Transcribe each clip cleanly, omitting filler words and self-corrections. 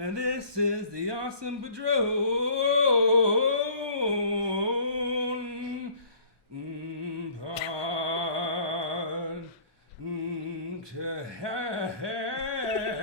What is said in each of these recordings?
And this is the Awesome Padrone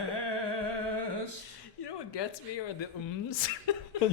podcast. You know what gets me are the ums.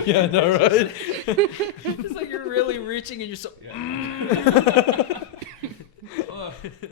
Yeah, no, right? It's like you're really reaching and you're so.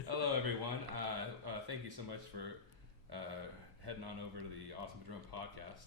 Hello, everyone. Thank you so much for heading on over to the Awesome Padrone podcast.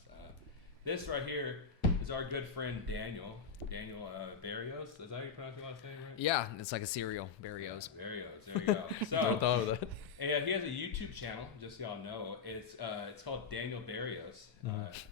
This right here is our good friend Daniel Berrios. Is that how you pronounce your last name, right? Yeah, it's like a cereal, Berrios. Berrios. There you go. So, Never thought of that. he has a YouTube channel, just so y'all know. It's called Daniel Berrios,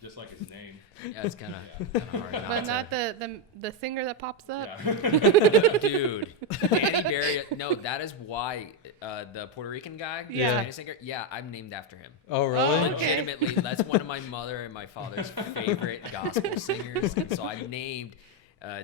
just like his name. Yeah, it's kind of hard. But not the singer that pops up. Yeah. Dude, Danny Berrios. No, that is why the Puerto Rican guy, the Yeah. Spanish singer. Yeah, I'm named after him. Oh, really? Oh, okay. Legitimately, that's one of my mother and my father's favorite gospel singers, and so I named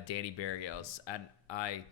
Danny Berrios. And I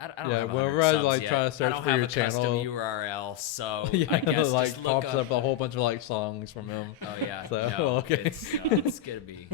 don't Yeah, have 100 whenever I, subs like, yet. try to search I don't for have your a custom channel- URL, so Yeah, I guess like just look pops up a whole bunch of like songs from him. Oh yeah, So, no, okay. it's gonna be.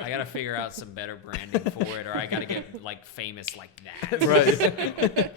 I gotta figure out some better branding for it, or I gotta get like famous like that. Right. Yeah.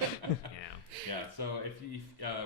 Yeah, so if you,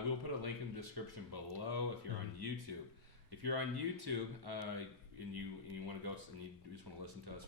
we'll put a link in the description below if you're on YouTube. If you're on YouTube and you want to go and you just want to listen to us,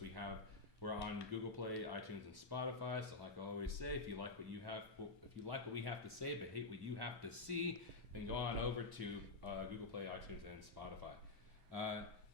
we're on Google Play, iTunes, and Spotify. So like I always say, if you like what we have to say but hate what you have to see, then go on over to Google Play, iTunes, and Spotify.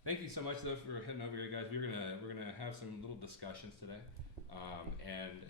Thank you so much though for heading over here, guys. We're gonna have some little discussions today.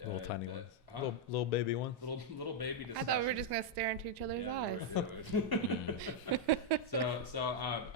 Little tiny ones. Huh? Little baby ones. Little baby discussions. I thought we were just gonna stare into each other's eyes. So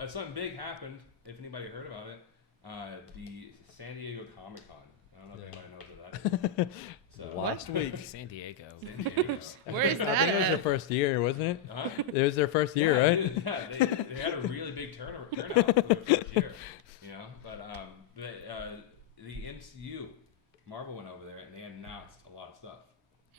something big happened. If anybody heard about it, the San Diego Comic Con. I don't know if anybody knows what that is. So, Last week. San Diego. San Diego. Where is I that think it was their at? first year, wasn't it? Huh? It was their first year, Yeah, right? Yeah, they had a really big turnout for their first year. You know, but the MCU, Marvel went over there and they announced a lot of stuff.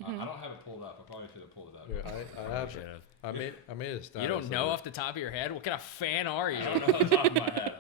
I don't have it pulled up. I probably should have pulled it up. Yeah, I have. Should've. I made a status. You don't know of it. off the top of your head? What kind of fan are you? I don't know off the top of my head.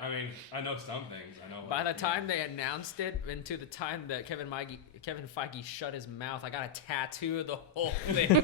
I mean, I know some things. I know. By the like, time they announced it, and to the time that Kevin Feige shut his mouth, I got a tattoo of the whole thing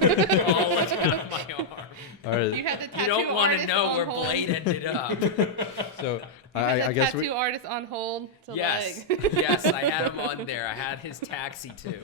all down my arm. All right. You had the tattoo You don't want to artist know on where hold. Blade ended up. So You had I the guess tattoo artist on hold. To Yes, like. yes, I had him on there. I had his taxi too.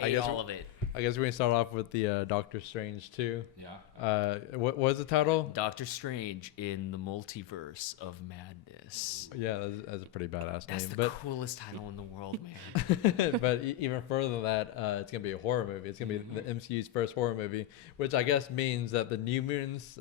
I Ate guess all of it. I guess we're gonna start off with the Doctor Strange 2. Yeah. What was the title? Doctor Strange in the Multiverse of Madness. Yeah, that's a pretty badass That's name. the But coolest title in the world, man. but even further than that, it's gonna be a horror movie. It's gonna be the MCU's first horror movie, which I guess means that the New Mutants.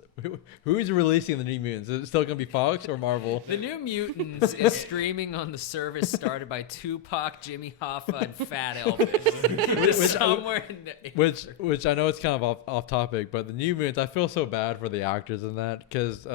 Who's releasing the New Mutants? Is it still gonna be Fox or Marvel? The New Mutants is streaming on the service started by Tupac, Jimmy Hoffa, and Fat Elvis. Somewhere in the Which I know it's kind of off topic, but the New Mutants, I feel so bad for the actors in that because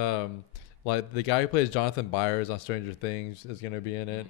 like the guy who plays Jonathan Byers on Stranger Things is gonna be in it.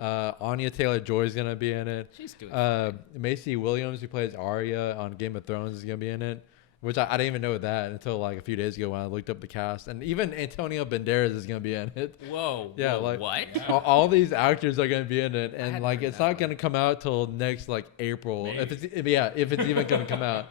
Anya Taylor-Joy is gonna be in it. She's doing fine. Macy Williams, who plays Arya on Game of Thrones, is gonna be in it. Which I didn't even know that until like a few days ago when I looked up the cast, and even Antonio Banderas is gonna be in it. Whoa. Yeah, whoa, like what? Yeah. all these actors are gonna be in it, and hadn't like heard it's that not one. gonna come out till next like April. Maybe. If it's even gonna come out.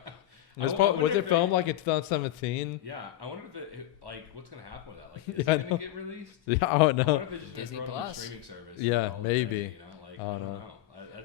I Was wonder it if filmed like in 2017? Yeah. I wonder if like what's gonna happen with that. Like, is Yeah, I it gonna know. get released? Yeah, I don't I know. wonder if it's just Disney gonna throw it on Plus. the streaming service. Yeah, all the maybe. way, you know? Like, I don't know.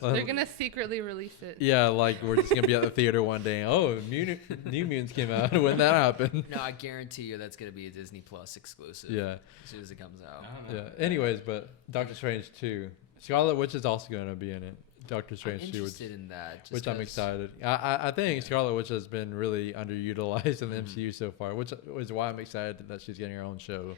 That's They're gonna secretly release it. Yeah, like we're just gonna be at the theater one day. Oh, New Mutants came out. When that happened? No, I guarantee you that's going to be a Disney Plus exclusive. Yeah, As soon as it comes out. I don't know. yeah. Anyways, but Doctor Strange 2. Scarlet Witch is also gonna be in it. Doctor I'm Strange 2, which interested in that. just which I'm 'cause- excited. I think Scarlet Witch has been really underutilized in the MCU so far, which is why I'm excited that she's getting her own show.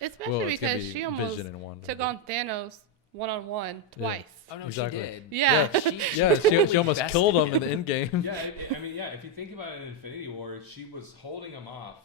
Especially Well, it's gonna because be she almost Vision and Wanda, took but- on Thanos one-on-one twice. Oh, no, Exactly. she did. Yeah. Yeah, she totally almost bested killed him in him. the end game. Yeah, I mean, yeah. If you think about it in Infinity War, she was holding him off,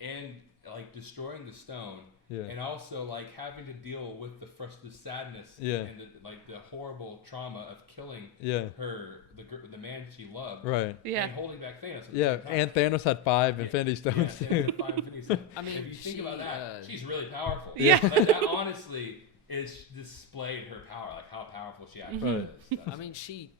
and like destroying the stone, Yeah. and also like having to deal with the sadness Yeah. and the horrible trauma of killing Yeah. the man she loved, Right. Yeah. and holding back Thanos. At the Yeah, same time. and Thanos had 5 Yeah. Infinity Stones Yeah, too. Thanos had 5 Infinity Stones. I mean, if you think she, about that, she's really powerful. Yeah. Like, that honestly is displayed her power, like how powerful she actually Right. is. I mean, she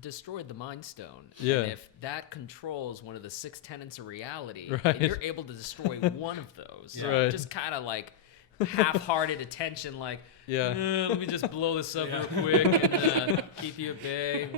destroyed the Mind Stone. Yeah. And if that controls one of the 6 tenets of reality, Right. and you're able to destroy one of those, Yeah. Right. just kind of like half-hearted attention, like, Yeah. let me just blow this up Yeah. real quick and keep you at bay.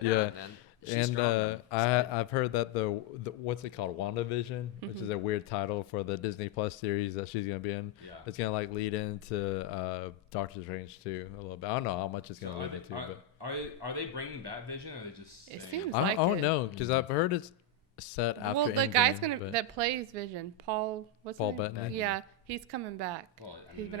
Yeah. Man, she's And strong, man. I've heard that the what's it called, WandaVision, which is a weird title for the Disney Plus series that she's gonna be in. Yeah. It's gonna like lead into Doctor Strange too a little bit. I don't know how much it's gonna So lead into, but are they bringing back Vision, or are they just? It saying seems I like don't it. know because I've heard it's set after. Well, the guy's Endgame, that plays Vision, Paul. What's Paul his name? Bettany? Yeah, he's coming back. Well, I He's been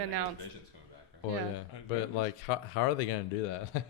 I guess announced. Vision's coming back, right? Well, Yeah. yeah. But like, how are they gonna do that?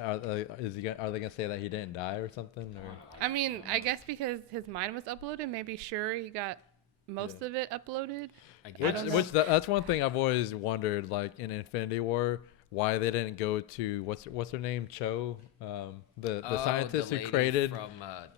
Are they gonna say that he didn't die or something? Or I mean, I guess because his mind was uploaded, maybe sure he got most of it uploaded. I which guess. don't know. that's one thing I've always wondered, like in Infinity War, why they didn't go to what's her name, Cho, the Oh, scientist the who lady created from,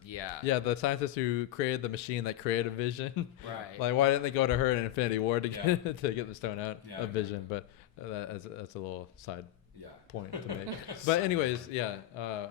yeah. yeah, the scientist who created the machine that created Vision. Right. Like, why didn't they go to her in Infinity War to Yeah. get to get the stone out Yeah, of Vision? But that's a little side Yeah. point to make. But anyways, yeah,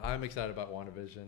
I'm excited about WandaVision.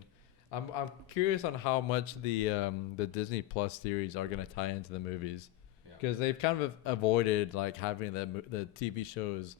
I'm curious on how much the Disney Plus series are gonna tie into the movies, Yeah. because they've kind of avoided like having the TV shows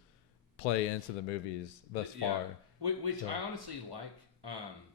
play into the movies thus far. Which So- I honestly like.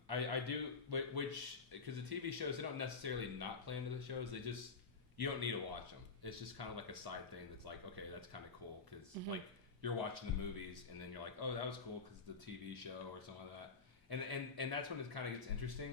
I do, which because the TV shows, they don't necessarily not play into the shows. They just, you don't need to watch them. It's just kind of like a side thing that's like, okay, that's kind of cool because like you're watching the movies and then you're like, oh, that was cool because it's the TV show or something like that. And that's when it kind of gets interesting.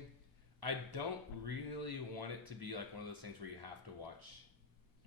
I don't really want it to be like one of those things where you have to watch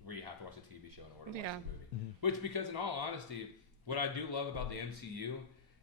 a TV show in order to Yeah. watch the movie. Which, because in all honesty, what I do love about the MCU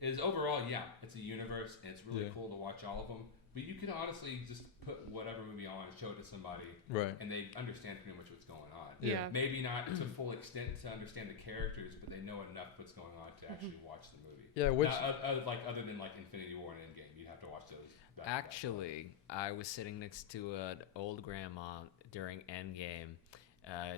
is overall, yeah, it's a universe and it's really Yeah. cool to watch all of them. But you can honestly just put whatever movie on and show it to somebody, Right. and they understand pretty much what's going on. Yeah. Maybe not to full extent to understand the characters, but they know enough what's going on to actually watch the movie. Yeah, which Like other than like Infinity War and Endgame, you'd have to watch those. back to back. Actually, I was sitting next to an old grandma during Endgame,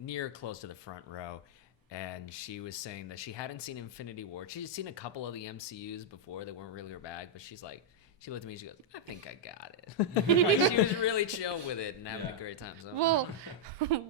near close to the front row, and she was saying that she hadn't seen Infinity War. She'd seen a couple of the MCUs before. They weren't really her bag, but she's like, she looked at me and she goes, I think I got it. Like, she was really chill with it and having Yeah. a great time. So Well,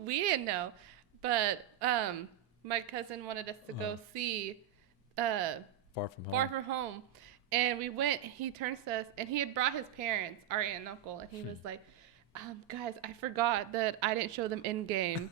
we didn't know, but my cousin wanted us to go see Far From Home. Far From Home, and we went. He turns to us, and he had brought his parents, our aunt and uncle, and he was like, "Guys, I forgot that I didn't show them Endgame."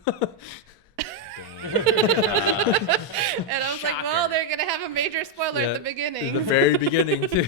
And I was like, "Well, Shocker. they're gonna have a major spoiler Yeah, at the beginning." In the very beginning, too.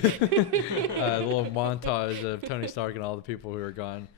A little montage of Tony Stark and all the people who are gone.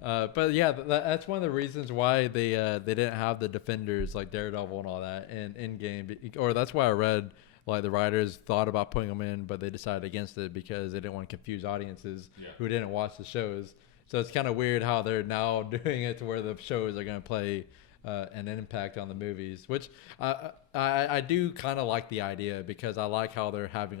But yeah, that's one of the reasons why they didn't have the Defenders like Daredevil and all that in Endgame, or that's why I read like the writers thought about putting them in, but they decided against it because they didn't want to confuse audiences Yeah. who didn't watch the shows. So it's kind of weird how they're now doing it to where the shows are going to play an impact on the movies, which I do kind of like the idea, because I like how they're having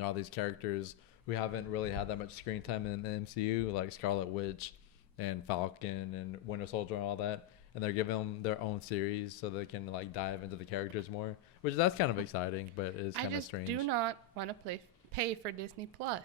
all these characters who haven't really had that much screen time in the MCU, like Scarlet Witch and Falcon and Winter Soldier and all that, and they're giving them their own series so they can like dive into the characters more, which that's kind of exciting, but it's I kind of just strange. do not want to pay for Disney Plus.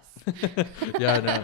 Yeah, I know.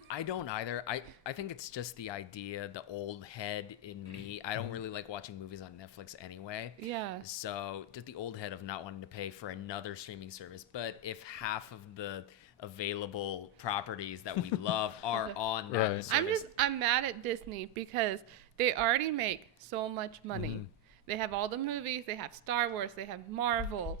I don't either. I think it's just the idea, the old head in me. I don't really like watching movies on Netflix anyway. Yeah. So just the old head of not wanting to pay for another streaming service. But if half of the available properties that we love are on that Right. service, I'm mad at Disney because they already make so much money. They have all the movies, they have Star Wars, they have Marvel,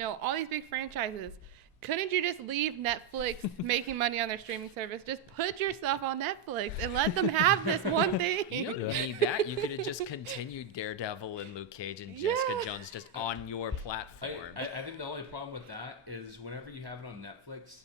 all these big franchises. Couldn't you just leave Netflix making money on their streaming service? Just put your stuff on Netflix and let them have this one thing. you don't Yeah. need that. You could have just continued Daredevil and Luke Cage and Jessica Yeah. Jones just on your platform. I think the only problem with that is whenever you have it on Netflix,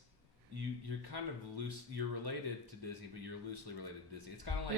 you're kind of loose. You're related to Disney, but you're loosely related to Disney. It's kind of like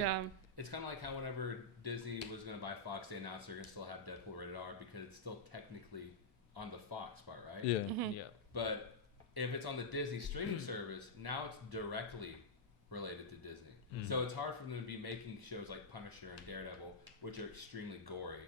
it's kind of like how whenever Disney was going to buy Fox, they announced they're going to still have Deadpool rated R because it's still technically on the Fox part, right? Yeah. Yeah. But if it's on the Disney streaming service, now it's directly related to Disney. So it's hard for them to be making shows like Punisher and Daredevil, which are extremely gory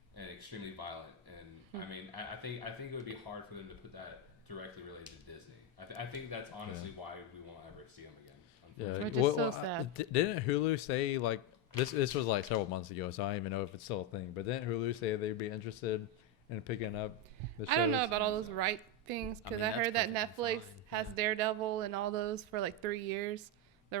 and extremely violent. And I mean, I think it would be hard for them to put that directly related to Disney. I think that's honestly why we won't ever see them again. Yeah. Which is so sad. Didn't Hulu say like this was like several months ago, so I don't even know if it's still a thing. But didn't Hulu say they'd be interested in picking up the shows? I don't know about all those right things because I mean, I heard that that's Netflix perfectly has Daredevil and all those for like 3 years, the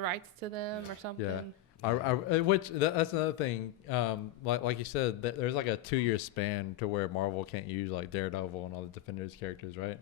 rights to them or something. Yeah. That's another thing. Like you said, there's like a 2-year span to where Marvel can't use like Daredevil and all the Defenders characters, right?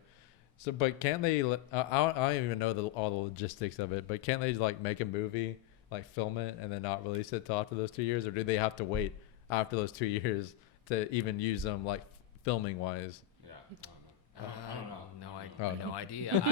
So, but can't they? I don't even know all the logistics of it. But can't they like make a movie, like film it, and then not release it till after those 2 years, or do they have to wait after those 2 years to even use them, like filming wise? Yeah, I don't know. No idea.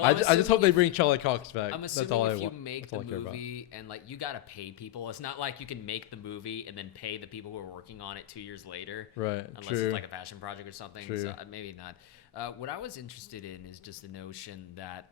I just hope they bring Charlie Cox back. I'm That's all assuming I if you want. make That's the all I care about. movie and like you gotta pay people, it's not like you can make the movie and then pay the people who are working on it 2 years later. Right. Unless True. it's like a fashion project or something. True. So maybe not. What I was interested in is just the notion that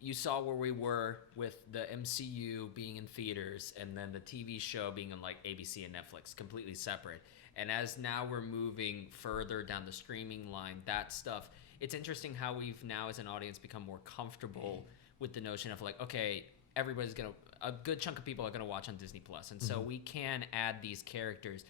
you saw where we were with the MCU being in theaters and then the TV show being on like ABC and Netflix, completely separate. And as now we're moving further down the streaming line, that stuff, it's interesting how we've now as an audience become more comfortable with the notion of like, okay, a good chunk of people are gonna watch on Disney Plus, and so we can add these characters.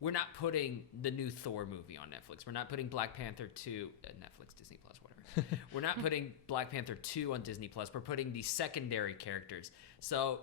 We're not putting the new Thor movie on Netflix. We're not putting Black Panther 2 Netflix, Disney Plus, whatever. We're not putting Black Panther 2 on Disney Plus. We're putting these secondary characters. So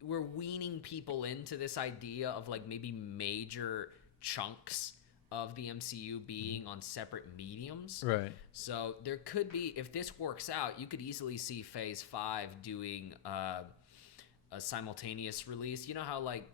we're weaning people into this idea of like maybe major chunks of the MCU being on separate mediums. Right. So there could be, if this works out, you could easily see Phase 5 doing a simultaneous release. You know how like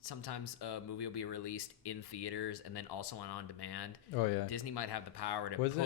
sometimes a movie will be released in theaters and then also on demand. Oh yeah. Disney might have the power to Was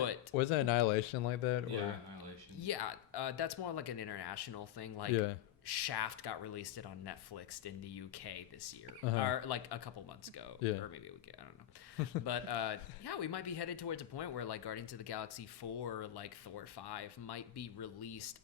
it Annihilation like that? Yeah, Or? Annihilation. Yeah, that's more like an international thing. Like Shaft got released on Netflix in the UK this year, or like a couple months ago, or maybe a week. I don't know. But yeah, we might be headed towards a point where like Guardians of the Galaxy 4, like Thor 5, might be released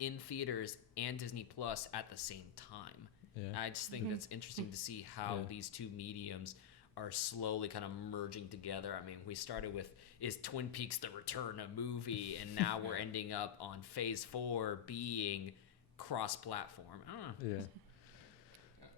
in theaters and Disney Plus at the same time. Yeah. I just think that's interesting to see how these two mediums are slowly kind of merging together. I mean, we started with, is Twin Peaks The Return a movie? And now we're ending up on Phase 4 being cross-platform. I don't know.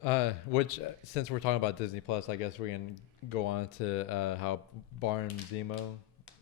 Yeah. Which, since we're talking about Disney Plus, I guess we can go on to how Barn Zemo,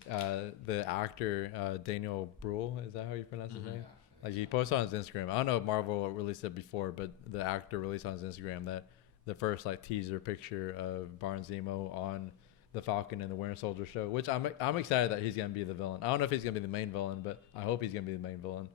the actor Daniel Bruhl, is that how you pronounce his name? Like he posted on his Instagram. I don't know if Marvel released it before, but the actor released on his Instagram that the first like teaser picture of Barn Zemo on the Falcon and the Winter Soldier show, which I'm excited that he's gonna be the villain. I don't know if he's gonna be the main villain, but I hope he's gonna be the main villain.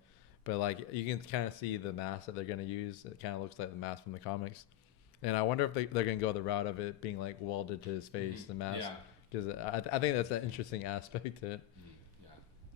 But like you can kind of see the mask that they're gonna use. It kind of looks like the mask from the comics, and I wonder if they're gonna go the route of it being like welded to his face, the mask, because I think that's an interesting aspect to it.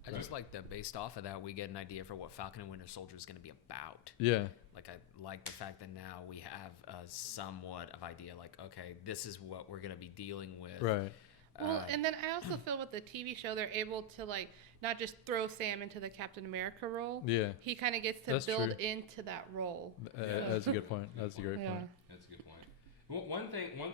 I just like that based off of that, we get an idea for what Falcon and Winter Soldier is going to be about. Yeah. Like, I like the fact that now we have a somewhat of idea, like, okay, this is what we're going to be dealing with. Right. Well, and then I also feel with the TV show, they're able to, like, not just throw Sam into the Captain America role. Yeah. He kind of gets to build into that role. That's a good point. That's a great point. That's a good point. One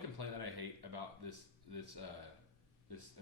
complaint that I hate about this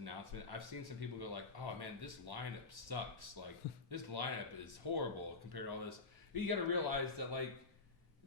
announcement, I've seen some people go like, oh man, this lineup sucks. Like, this lineup is horrible compared to all this. But you got to realize that, like,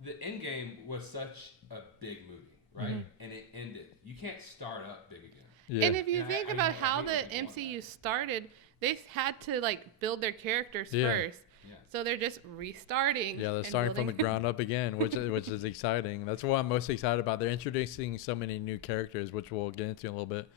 the Endgame was such a big movie, right? And it ended. You can't start up big again. Yeah. And if you think about how the MCU started, they had to, like, build their characters first. Yeah. So they're just restarting. Yeah, they're starting from the ground up again, which is exciting. That's what I'm most excited about. They're introducing so many new characters, which we'll get into in a little bit.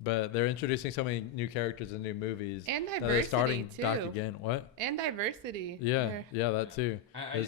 But they're introducing so many new characters in new movies. And diversity, that they're starting too. back again. What? And diversity. Yeah, that too. I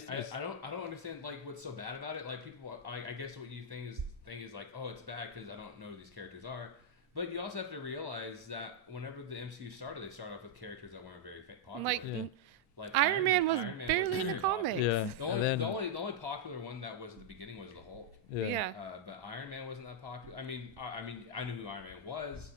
don't understand like what's so bad about it. Like people, I guess what you think is like, oh, it's bad because I don't know who these characters are. But you also have to realize that whenever the MCU started, they started off with characters that weren't very popular. Like, Yeah. Like Iron Man was Iron Man barely in the popular. comics. Yeah. The only popular one that was at the beginning was the Hulk. Yeah. But Iron Man wasn't that popular. I mean, I knew who Iron Man was,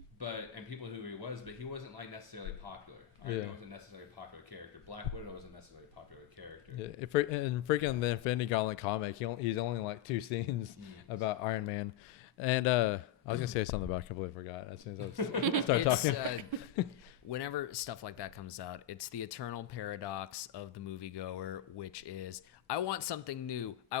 and people knew who he was, but he wasn't like necessarily popular. Iron Man wasn't necessarily a popular character. Black Widow wasn't necessarily a popular character. Yeah. In freaking the Infinity Gauntlet comic, he's only like 2 scenes about Iron Man, and I was gonna say something about it, I completely forgot as soon as I started talking. Whenever stuff like that comes out, it's the eternal paradox of the moviegoer, which is, I want something new. I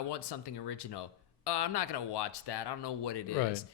want something original. I'm not going to watch that. I don't know what it is. Right.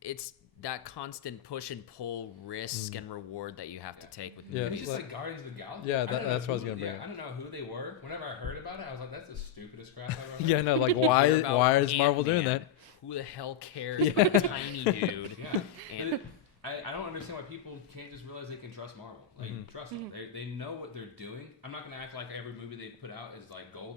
It's that constant push and pull, risk and reward that you have to take with Yeah. movies. It's just like Guardians of the Galaxy. Yeah, that's what I was gonna bring I up. don't know who they were. Whenever I heard about it, I was like, "That's the stupidest crap I've ever heard." Yeah, no, like Hear about why is Marvel doing Ant-Man. that? Who the hell cares about a tiny dude? Yeah. And I don't understand why people can't just realize they can trust Marvel. Like, trust them. They know what they're doing. I'm not going to act like every movie they put out is like gold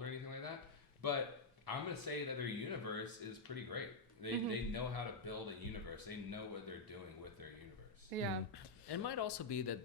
or anything like that. But I'm going to say that their universe is pretty great. They know how to build a universe. They know what they're doing with their universe. Yeah. it might also be that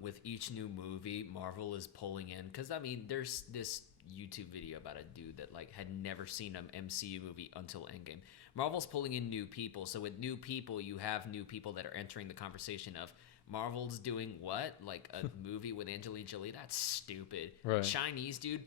with each new movie, Marvel is pulling in. Because, I mean, there's this YouTube video about a dude that like had never seen an MCU movie until Endgame. Marvel's pulling in new people, so with new people, you have new people that are entering the conversation of Marvel's doing what? Like a movie with Angelina Jolie? That's stupid. Right. Chinese dude,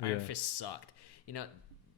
Iron Fist sucked. You know,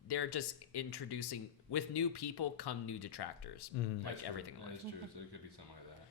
they're just introducing with new people come new detractors, like everything. That is true. So it could be something like that.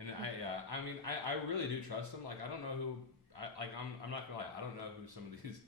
And I mean, I really do trust them. Like I don't know who. I'm not gonna lie. I don't know who some of these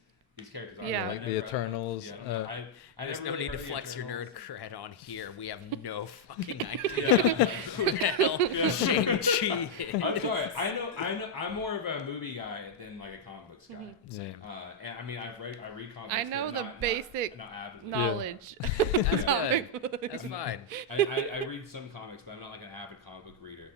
characters are. Yeah. Like the Eternals. There's no really need to heard the flex your nerd Eternals. cred on here. We have no fucking idea who the hell Shang-Chi is. I'm sorry. I know. I'm more of a movie guy than like a comic books guy. Same. And I mean, I read comics. I know but the not basic not avidly. knowledge. That's Comic good. books. That's fine. I read some comics, but I'm not like an avid comic book reader.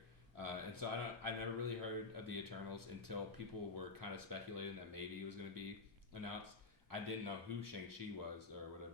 And so I never really heard of the Eternals until people were kind of speculating that maybe it was going to be announced. I didn't know who Shang-Chi was or whatever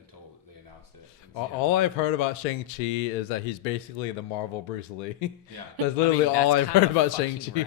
until they announced it. All I've heard about Shang-Chi is that he's basically the Marvel Bruce Lee. Yeah. That's literally all I've heard about Shang-Chi.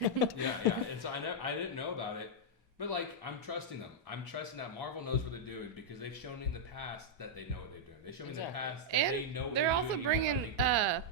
Yeah. And so I didn't know about it. But like I'm trusting them. I'm trusting that Marvel knows what they're doing because they've shown in the past that they know what they're doing. They've shown in the past that And they know what they're also doing, bringing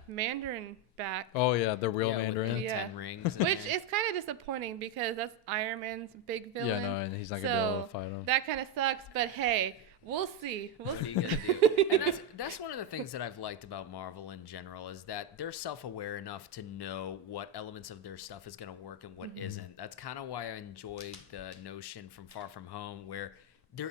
Mandarin back. Oh yeah, the real with Mandarin. the Yeah. 10 rings. Which is kind of disappointing because that's Iron Man's big villain. Yeah, no, and he's not gonna be able to fight him. That kind of sucks, but hey, we'll see. We'll What are see. you gonna do? And that's one of the things that I've liked about Marvel in general is that they're self-aware enough to know what elements of their stuff is gonna work and what isn't. That's kind of why I enjoyed the notion from Far From Home, where there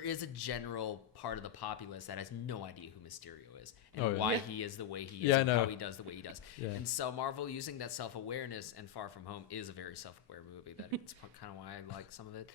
is a general part of the populace that has no idea who Mysterio is and why he is the way he is Yeah, I and know. how he does the way he does. Yeah. And so Marvel using that self-awareness and Far From Home is a very self-aware movie. That's kind of why I like some of it.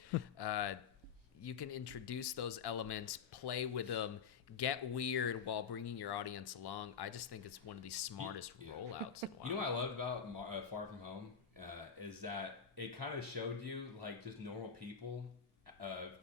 You can introduce those elements, play with them, get weird while bringing your audience along. I just think it's one of the smartest rollouts in a while. You know what I love about Far From Home is that it kind of showed you like just normal people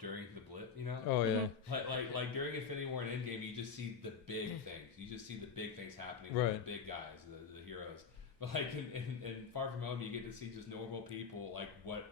during the blip, you know? Oh yeah. Like during Infinity War and Endgame, you just see the big things. You just see the big things happening Right. with the big guys, the heroes. But like in Far From Home, you get to see just normal people, like what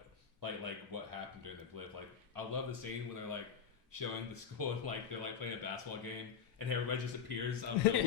happened during the blip. Like I love the scene when they're like showing the school and like they're like playing a basketball game and everybody just appears out of the like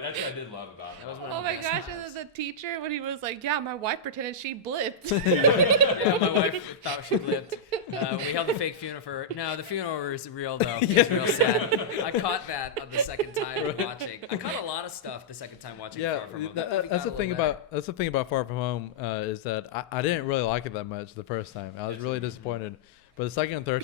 that's what I did love about it. That was one Oh of my the best gosh, parts. and the teacher, when he was like, yeah, my wife pretended she blipped. Yeah, my wife thought she lived. We held a fake funeral for her. No, the funeral was real though. It's real sad. I caught that on the second time watching. I caught a lot of stuff the second time watching Yeah, Far From Home. that's the thing about Far From Home is that I didn't really like it that much the first time. I was really disappointed, but the second and third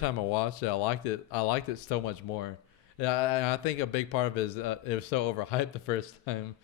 time I watched it, I liked it. I liked it so much more. Yeah, I think a big part of it is it was so overhyped the first time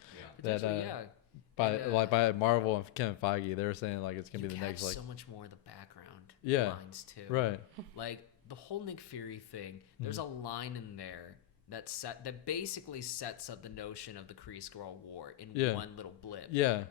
that by Marvel and Kevin Feige, they were saying like it's gonna be the next like so much more of the background lines too. Right. Like the whole Nick Fury thing. There's a line in there that basically sets up the notion of the Kree-Skrull War in one little blip. Yeah.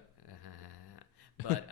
But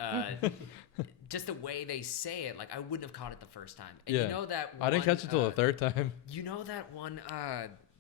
just the way they say it, like I wouldn't have caught it the first time. And you know that I didn't catch it till the third time. You know that one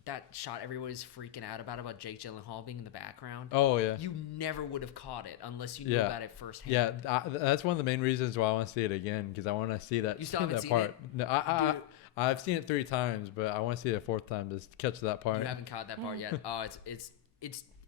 that shot everybody's freaking out about Jake Gyllenhaal being in the background. Oh yeah. You never would have caught it unless you knew about it firsthand. Yeah, that's one of the main reasons why I want to see it again, because I want to see that. You still haven't that seen part. it? No, I've seen it 3 times, but I want to see it a 4th time to catch that part. You haven't caught that part yet. Oh, it's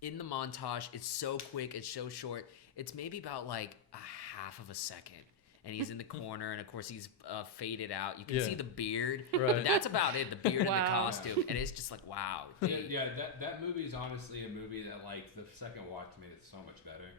in the montage. It's so quick. It's so short. It's maybe about like a half of a second. And he's in the corner, and of course he's faded out. You can see the beard, but that's about it. The beard and the costume, and it's just like wow. Yeah, that movie is honestly a movie that like the second watch made it so much better.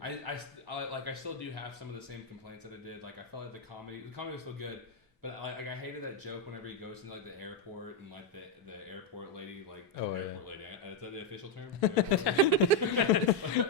I still do have some of the same complaints that I did. Like I felt like the comedy was still good, but like I hated that joke whenever he goes into like the airport and like the airport lady airport lady. Is that the official term?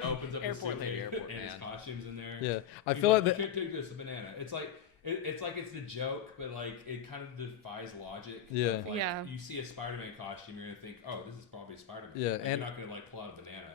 Opens up airport lady, and his costumes in there. Yeah, I He's feel like you can't take this, a banana. It's like it's the joke, but like it kind of defies logic. Yeah. Like, you see a Spider-Man costume, you're gonna think, oh, this is probably Spider-Man. Yeah, like, and you're not gonna like pull out a banana.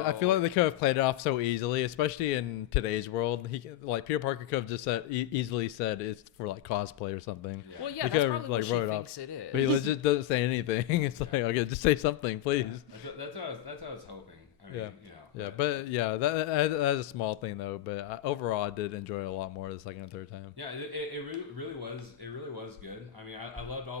I feel like they could have played it off so easily, especially in today's world. Peter Parker could have just easily said it's for like cosplay or something. Yeah. Well, yeah, he that's probably what she thinks it is. But he legit doesn't say anything. It's like, okay, just say something, please. Yeah. That's what I was hoping. I mean, Yeah, but that's a small thing though. But overall, I did enjoy it a lot more the second and third time. Yeah, it really was good. I mean, I loved all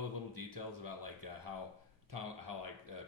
the little details about like how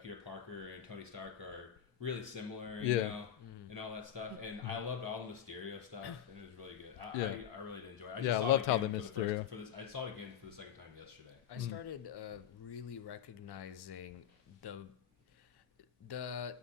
Peter Parker and Tony Stark are really similar, you know, and all that stuff. And I loved all the Mysterio stuff, and it was really good. I really did enjoy it. I loved how the Mysterio. I saw it again for the second time yesterday. I started really recognizing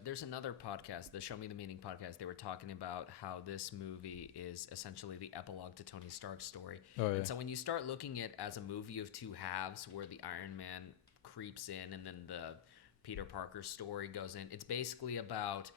there's another podcast, the Show Me the Meaning podcast. They were talking about how this movie is essentially the epilogue to Tony Stark's story. Oh, yeah. And so when you start looking at it as a movie of 2 halves, where the Iron Man creeps in and then the Peter Parker story goes in, it's basically about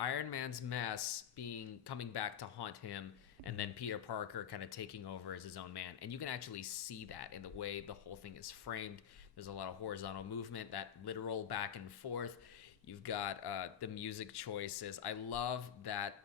Iron Man's mess coming back to haunt him, and then Peter Parker kind of taking over as his own man. And you can actually see that in the way the whole thing is framed. There's a lot of horizontal movement, that literal back and forth. You've got the music choices. I love that.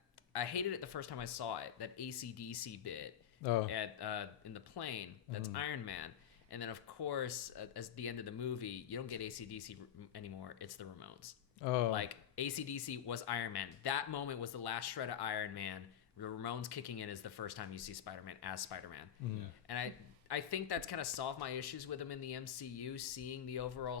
I hated it the first time I saw it, that AC/DC bit in the plane. That's Iron Man. And then, of course, as the end of the movie, you don't get AC/DC anymore. It's the Ramones. Oh. Like, AC/DC was Iron Man. That moment was the last shred of Iron Man. The Ramones kicking in is the first time you see Spider-Man as Spider-Man. Mm. And I think that's kind of solved my issues with him in the MCU, seeing the overall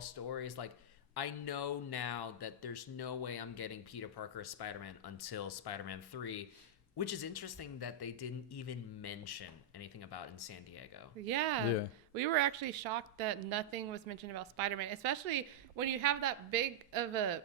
story. Is like, I know now that there's no way I'm getting Peter Parker as Spider-Man until Spider-Man 3, which is interesting that they didn't even mention anything about in San Diego. Yeah. We were actually shocked that nothing was mentioned about Spider-Man, especially when you have that big of a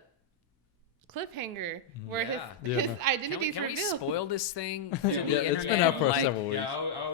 cliffhanger where his identity is revealed. Can we spoil this thing? It's been out for several weeks.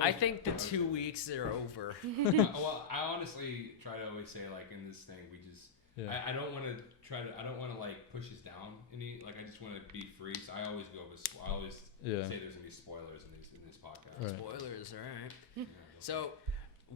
I think the 2 weeks are over. Well, I honestly try to always say, like, in this thing, we just... I don't want to like push us down any, like, I just want to be free. So I always go with, say there's gonna be spoilers in this podcast. Right. Spoilers, all right. Yeah. So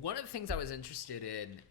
one of the things I was interested in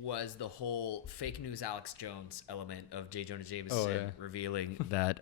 was the whole fake news Alex Jones element of J. Jonah Jameson revealing that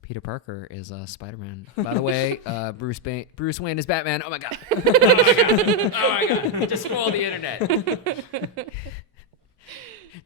Peter Parker is Spider-Man. By the way, Bruce Wayne is Batman. Oh my god. Oh my god. Just spoil the internet.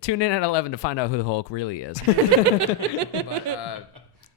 Tune in at 11 to find out who the Hulk really is. But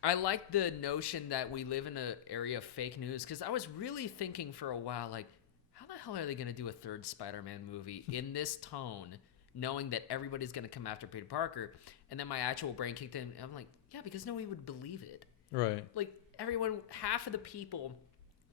I like the notion that we live in an area of fake news, because I was really thinking for a while, like, how the hell are they going to do a third Spider-Man movie in this tone, knowing that everybody's going to come after Peter Parker? And then my actual brain kicked in, and I'm like, yeah, because nobody would believe it. Right. Like, half of the people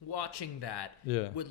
watching that would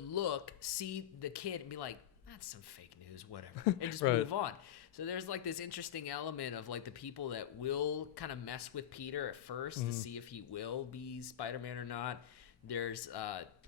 see the kid and be like, that's some fake news, whatever, and just move on. So there's like this interesting element of like the people that will kind of mess with Peter at first to see if he will be Spider-Man or not. There's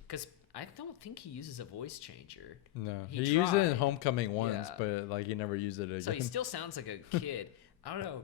because I don't think he uses a voice changer. No, he used it in Homecoming once, but like he never used it again. So he still sounds like a kid. I don't know.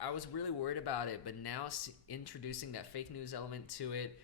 I was really worried about it, but now introducing that fake news element to it.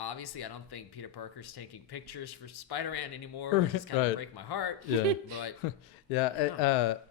Obviously, I don't think Peter Parker's taking pictures for Spider-Man anymore, which is kind of break my heart. Yeah, but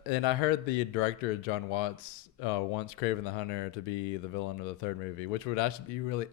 and I heard the director John Watts wants Kraven the Hunter to be the villain of the third movie, which would actually be really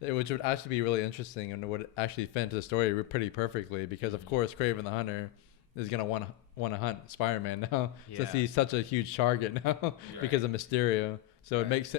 which would actually be really interesting and would actually fit into the story pretty perfectly, because of course Kraven the Hunter is gonna want to hunt Spider-Man now, since Yeah. he's such a huge target now because of Mysterio. So it makes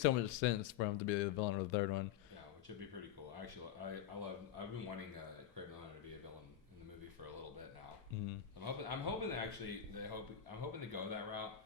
so much sense for him to be the villain of the third one. Yeah, which would be pretty cool. Actually, I've been wanting Craig Villain to be a villain in the movie for a little bit now. I'm hoping they go that route.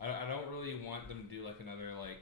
I don't really want them to do like another like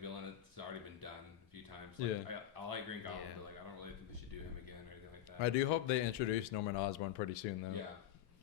villain that's already been done a few times. Like, I like Green Goblin, but like I don't really think they should do him again or anything like that. I do hope they introduce Norman Osborn pretty soon, though. Yeah.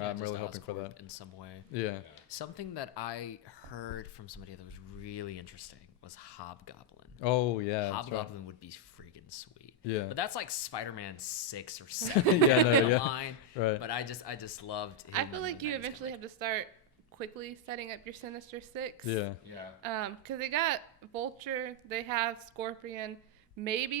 I'm really hoping for that. In some way. Yeah. Something that I heard from somebody that was really interesting was Hobgoblin. Oh yeah. Hobgoblin would be freaking sweet. Yeah. But that's like Spider-Man 6 or 7 Yeah, no, yeah. line. Right. But I just loved him. I feel like and you that he's eventually have to start quickly setting up your Sinister Six. Yeah. Yeah. Because they got Vulture, they have Scorpion, maybe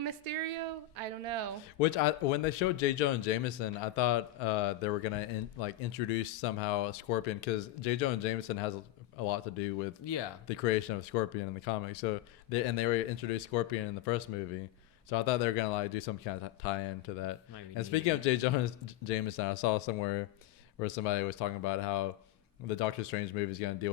Mysterio. I don't know. Which when they showed J. Jonah Jameson, I thought they were gonna introduce somehow a Scorpion, because J. Jonah Jameson has a lot to do with the creation of Scorpion in the comics. So they were introduced Scorpion in the first movie. So I thought they were gonna like do some kind of tie-in to that. And speaking of J. Jonah Jameson, I saw somewhere where somebody was talking about how the Doctor Strange movie is gonna deal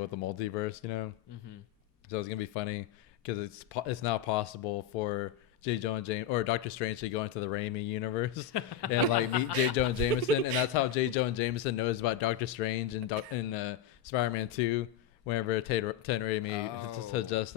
with the multiverse, you know. So it's gonna be funny because it's now possible for J. Jonah or Doctor Strange to go into the Raimi universe and like meet J. Jonah Jameson, and that's how J. Jonah Jameson knows about Doctor Strange and Spider-Man 2. Whenever Ted Raimi suggests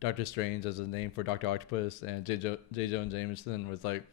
Doctor Strange as a name for Dr. Octopus, and J. Jonah Jameson was like,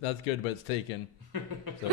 that's good, but it's taken. So,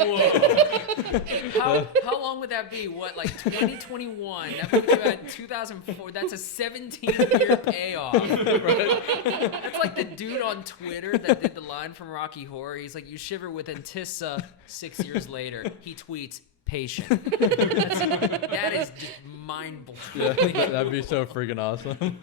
Whoa. How long would that be? What, like 2021? That movie came out in 2004. That's a 17-year payoff. Right? That's like the dude on Twitter that did the line from Rocky Horror. He's like, you shiver with Antissa 6 years later. He tweets, patient. That is just mind-blowing. Yeah, that'd be so freaking awesome.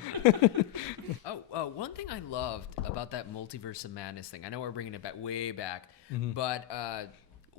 One thing I loved about that Multiverse of Madness thing, I know we're bringing it back way back, but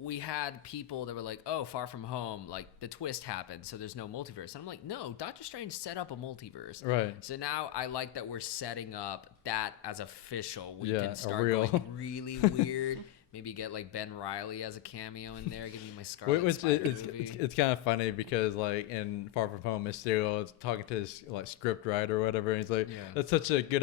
we had people that were like, oh, Far From Home, like the twist happened, so there's no multiverse. And I'm like, no, Doctor Strange set up a multiverse. Right. So now I like that we're setting up that as official. We Yeah, can start going really weird. Maybe get like Ben Reilly as a cameo in there. Give me my Scarlet Spider movie. It's kind of funny because like in Far From Home, Mysterio is talking to his like script writer or whatever, and he's like, "That's such a good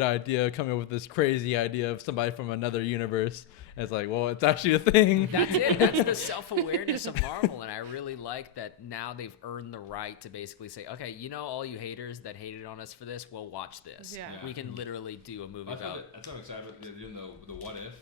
idea, coming up with this crazy idea of somebody from another universe." And it's like, well, it's actually a thing. That's it. That's the self-awareness of Marvel, and I really like that now they've earned the right to basically say, okay, you know, all you haters that hated on us for this, well, watch this. Yeah. We can literally do a movie about. That's what I'm excited about. They're doing the what if.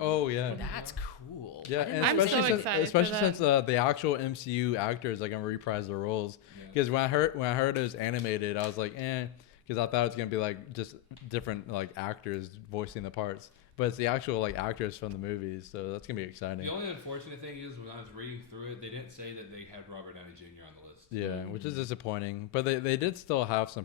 Oh yeah, that's cool. Yeah, and I'm so excited especially since the actual MCU actors are gonna reprise their roles. Because when I heard it was animated, I was like, because I thought it was gonna be like just different like actors voicing the parts. But it's the actual like actors from the movies, so that's gonna be exciting. The only unfortunate thing is when I was reading through it, they didn't say that they had Robert Downey Jr. on the list. Yeah, which is disappointing. But they did still have some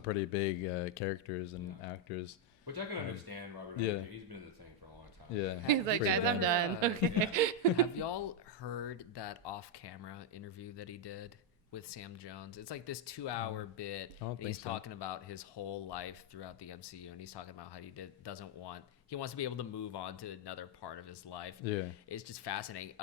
pretty big characters and actors. Which I can understand, Robert Downey Jr. He's been in the thing for a long time. Yeah. He's like, guys, I'm done. Okay. Have y'all heard that off-camera interview that he did with Sam Jones? It's like this 2-hour bit. He's talking about his whole life throughout the MCU, and he's talking about how he wants to be able to move on to another part of his life. Yeah. It's just fascinating.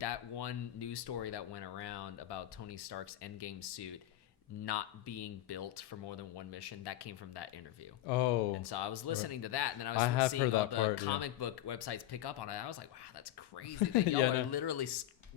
That one news story that went around about Tony Stark's Endgame suit not being built for more than one mission, that came from that interview. Oh. And so I was listening to that, and then I I was have seeing heard all that the part, comic book websites pick up on it. I was like, wow, that's crazy that y'all are literally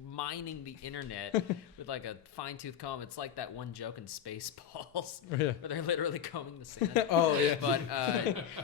mining the internet with like a fine-tooth comb. It's like that one joke in Spaceballs where they're literally combing the sand. Oh yeah. But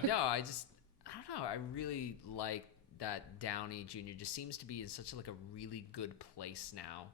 no, I don't know. I really like that Downey Jr. just seems to be in such like a really good place now,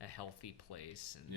a healthy place. And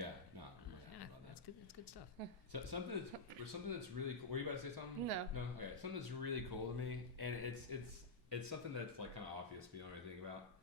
that's good. That's good stuff. So, something that's really cool. Were you about to say something? No. Okay. Something that's really cool to me, and it's something that's like kind of obvious, but you don't really think about,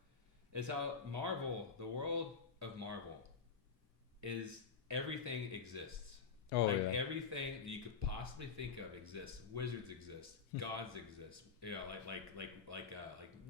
is how Marvel, the world of Marvel, is everything exists. Oh like, yeah. Everything that you could possibly think of exists. Wizards exist. Gods exist. You know, like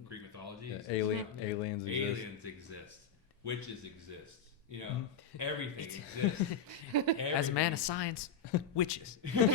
Greek mythology. Yeah, aliens exist. Aliens exist. Witches exist. You know, everything exists. As a man of science. Witches. One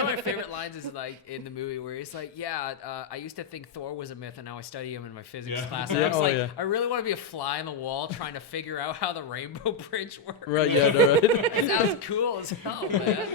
of my favorite lines is like in the movie where it's like, I used to think Thor was a myth, and now I study him in my physics class. And I was I really want to be a fly on the wall trying to figure out how the Rainbow Bridge works. Right, yeah, no, right. That sounds cool as hell, man.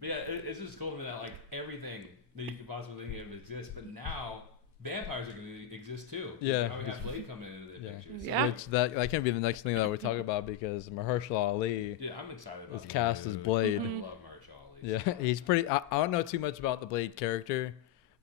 But yeah, it's just cool to me that like everything that you could possibly think of exists, but now vampires are going to exist too. Yeah. Now we have Blade coming into the picture. So. Yeah. Which that can be the next thing that we talk about because Mahershala Ali Yeah, I'm excited about is cast as Blade. I love Mahershala Ali. Yeah, he's pretty. I don't know too much about the Blade character,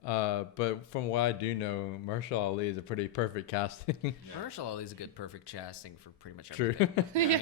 but from what I do know, Mahershala Ali is a pretty perfect casting. Mahershala Ali is a good perfect casting for pretty much True. everything. I mean, Yeah,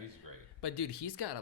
he's great. but dude, he's got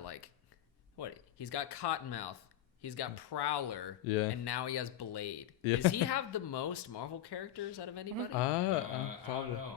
he's got Cottonmouth, he's got Prowler, Yeah. and now he has Blade. Yeah. Does he have the most Marvel characters out of anybody? I Probably. don't know.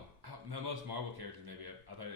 The most Marvel characters, maybe. I thought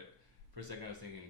for a second I was thinking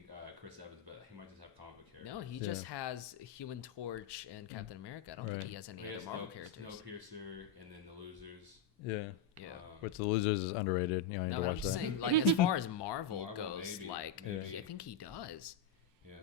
Chris Evans, but he might just have comic book characters. No, he just has Human Torch and Captain America. I don't think he has any other Marvel characters. Snowpiercer, and then the Losers. Yeah. Yeah. Which the Losers is underrated. You know, I need No, to but I'm watch just that. saying, like as far as Marvel Marvel, goes, maybe. like Yeah. I think he does. Yeah.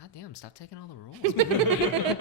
God damn, stop taking all the roles, man.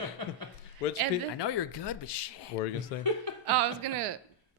Which And I know you're good, but shit. what were you gonna say? Oh, I was gonna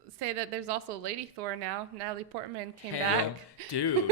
say that there's also Lady Thor now. Natalie Portman came Hell, back. dude.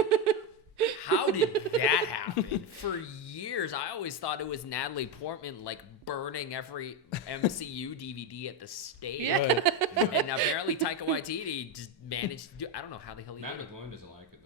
How did that happen? For years, I always thought it was Natalie Portman like burning every MCU DVD at the stake. Yeah. And apparently Taika Waititi just managed to do. I don't know how the hell he Matt did it. McGloin doesn't like it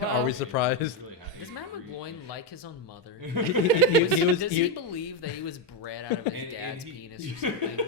though. Are we Well- surprised? He's really happy. Does Matt McGloin like his own mother? Does he believe that he was bred out of his dad's penis or something?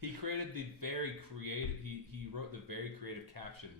He created the very creative. He wrote the very creative caption,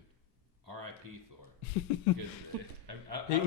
"R.I.P. Thor." Because I don't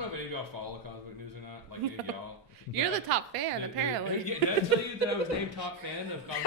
know if any of y'all follow comic book news or not. Like maybe y'all. You're the top fan, apparently. Did I tell you that I was named top fan of comic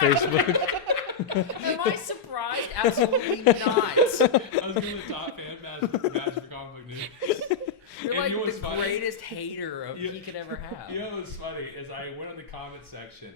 book news? On Facebook. Am I surprised? Absolutely not. I was doing the top fan badge for comic book news. You're And like you know what's the funny? greatest hater he could ever have. You know what's funny is I went in the comment section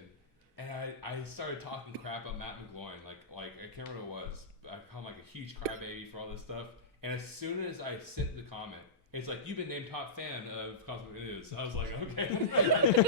and I started talking crap about Matt McGloin. Like I can't remember what it was. I called him like a huge crybaby for all this stuff. And as soon as I sent the comment, it's like, you've been named top fan of Cosmic News. I was like, okay.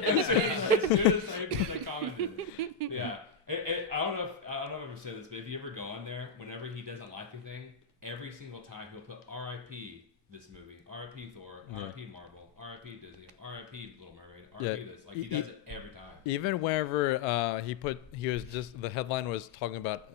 as soon as I commented. Yeah. I don't know if I've ever said this, but if you ever go on there, whenever he doesn't like a thing, every single time he'll put R.I.P. this movie, R.I.P. Thor, R.I.P. Marvel, R.I.P. Disney, R.I.P. Little Mermaid, R.I.P. this. Like he does it every time. Even whenever the headline was talking about,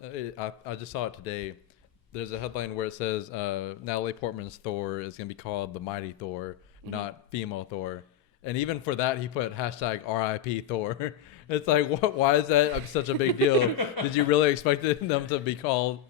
I just saw it today. There's a headline where it says Natalie Portman's Thor is going to be called the Mighty Thor, not female Thor. And even for that, he put hashtag RIP Thor. It's like, why is that such a big deal? Did you really expect her to be called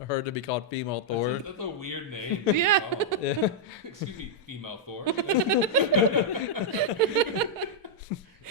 female Thor? That's a weird name. Yeah. Oh. Yeah. Excuse me, female Thor. Can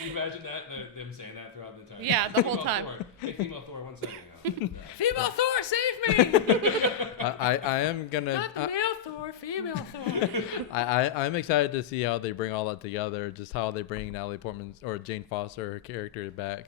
you imagine them saying that throughout the entire Yeah, the whole Female time. Thor. Hey, female Thor, 1 second. Female Thor, save me! I am gonna. Not male Thor, female Thor. I'm excited to see how they bring all that together. Just how they bring Natalie Portman's or Jane Foster, her character, back,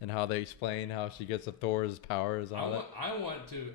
and how they explain how she gets the Thor's powers. And all that. I want them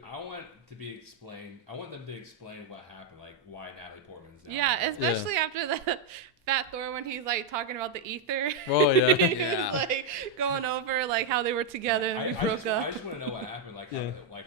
to explain what happened, like why Natalie Portman's down. Yeah, especially after the Fat Thor when he's like talking about the ether. Oh, yeah. He Yeah. was like going over like how they were together and they broke up. I just want to know what happened, like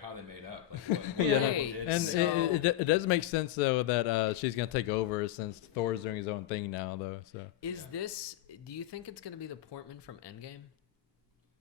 how they made up. Like, what Yeah. they did. And So- it does make sense though that she's gonna take over since Thor's doing his own thing now though. So Do you think it's going to be the Portman from Endgame?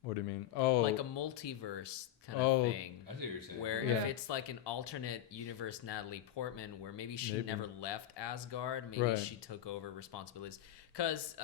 what do you mean? Oh, Like a multiverse kind Oh. of thing. I see what you're saying. Where Yeah. if it's like an alternate universe Natalie Portman, where maybe she Maybe. never left Asgard, maybe Right. she took over responsibilities. Because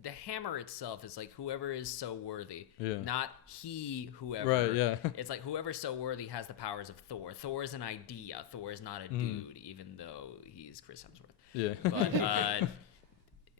the hammer itself is like whoever is so worthy, Yeah. not whoever. Right, yeah. It's like whoever's so worthy has the powers of Thor. Thor is an idea. Thor is not a Mm. dude, even though he's Chris Hemsworth. yeah. But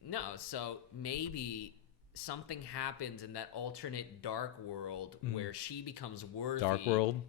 no, so maybe something happens in that alternate dark world where she becomes worthy. Dark World.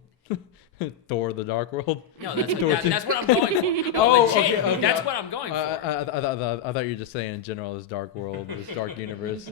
Thor: The Dark World. No, that's what I'm going for. No, Oh, legit, okay. that's what I'm going for. I thought you were just saying in general this dark world, this dark universe.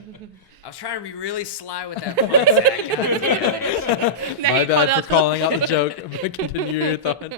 I was trying to be really sly with that pun, Zach. God damn it. Now My you bad called for out calling out the joke. But continue your thought.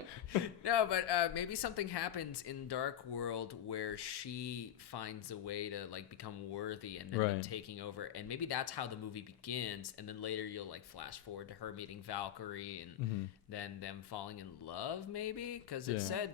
No, but maybe something happens in Dark World where she finds a way to like become worthy and end up taking over, and maybe that's how the movie begins. And then later you'll like flash forward to her meeting Valkyrie, and then them falling in love, maybe because it said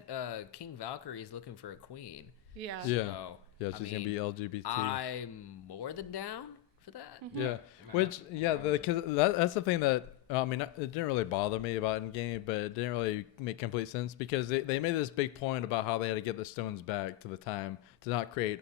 King Valkyrie is looking for a queen. Yeah. So, Yeah, she's gonna be LGBT. I'm more than down for that. Yeah, which because that's the thing that I mean, it didn't really bother me about Endgame, but it didn't really make complete sense because they made this big point about how they had to get the stones back to the time to not create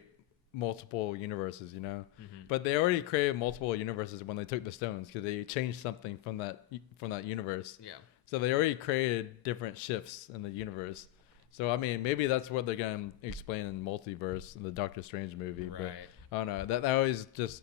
multiple universes, you know. But they already created multiple universes when they took the stones because they changed something from that universe. Yeah. So they already created different shifts in the universe. So I mean, maybe that's what they're gonna explain in Multiverse in the Doctor Strange movie. Right. But I don't know. That always just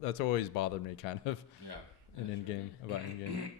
that's always bothered me kind of. Yeah. In Endgame about Endgame.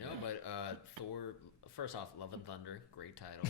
No, but Thor. First off, Love and Thunder, great title.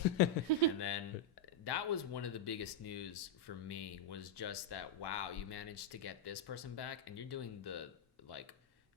And then that was one of the biggest news for me was just that wow, you managed to get this person back, and you're doing the like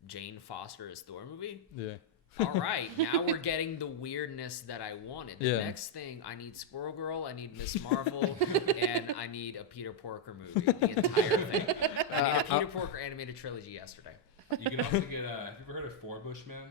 Jane Foster as Thor movie. Yeah. All right, now we're getting the weirdness that I wanted. The Yeah. next thing, I need Squirrel Girl, I need Miss Marvel, and I need a Peter Porker movie. The entire thing. I need a Peter Porker animated trilogy yesterday. You can also get. Have you ever heard of Four Bushman?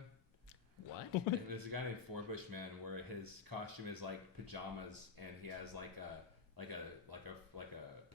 What? There's a guy named Four Bushman where his costume is like pajamas, and he has like a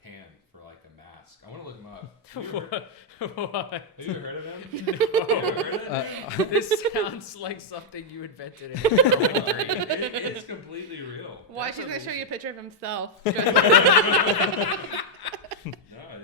pan for like a mask. I want to look him up. What? Have you ever heard of him? No. Have you ever heard of him? This sounds like something you invented in a growing dream. It is completely real. Why That's she's gonna show you a amazing. picture of himself? No,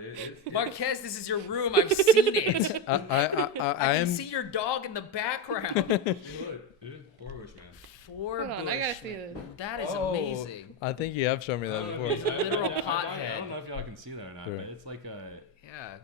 it's Marquez, this is your room. I've seen it. I I am can see your dog in the background. Look, dude, Four Bushman. Hold on, I gotta see this. That is Oh, amazing. I think you have shown me that before. He's a literal I pothead. don't know if y'all can see that or not, Sure. but it's like a. Yeah,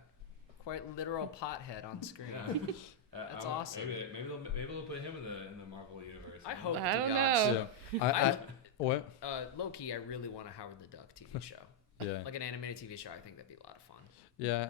quite literal pothead on screen. Yeah. That's awesome. Maybe they'll put him in the Marvel universe. I hope. I to don't God. know. Yeah. I what? Low key, I really want a Howard the Duck TV show. Yeah. Like an animated TV show. I think that'd be a lot of fun. Yeah.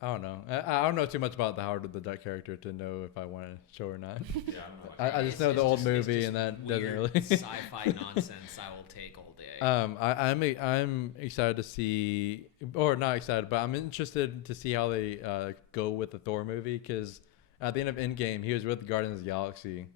I don't know. I don't know too much about the Howard the Duck character to know if I want to show or not. Yeah, I don't know. I just know the old movie and that doesn't weird really. sci-fi nonsense I will take all day. I'm excited to see, or not excited, but I'm interested to see how they go with the Thor movie because at the end of Endgame he was with the Guardians of the Galaxy.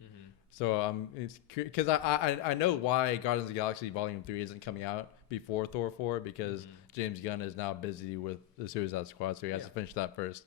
So it's because I know why Guardians of the Galaxy Volume 3 isn't coming out before Thor 4 because James Gunn is now busy with the Suicide Squad, so he has to finish that first.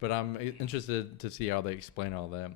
But I'm interested to see how they explain all that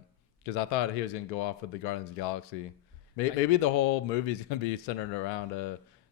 because I thought he was going to go off with the Guardians of the Galaxy. Maybe the whole movie is going to be centered around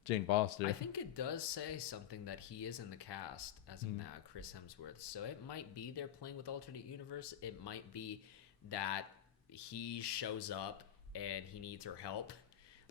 Jane Foster. I think it does say something that he is in the cast as of now, Chris Hemsworth. So it might be they're playing with alternate universe. It might be that he shows up and he needs her help.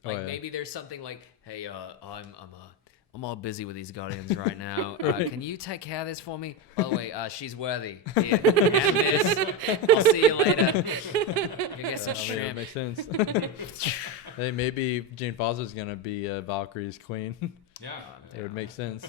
Like maybe there's something like, hey, I'm all busy with these Guardians right now. Can you take care of this for me? By the way, she's worthy. Here, have this. I'll see you later. You get some It shrimp. makes sense. Hey, maybe Jane Foster's gonna be Valkyrie's queen. Yeah. It would make sense.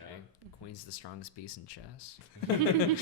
Okay. Queen's the strongest piece in chess. That is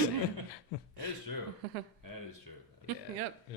true. That is true. Yeah. Yep.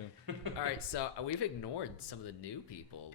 All right, so we've ignored some of the new people.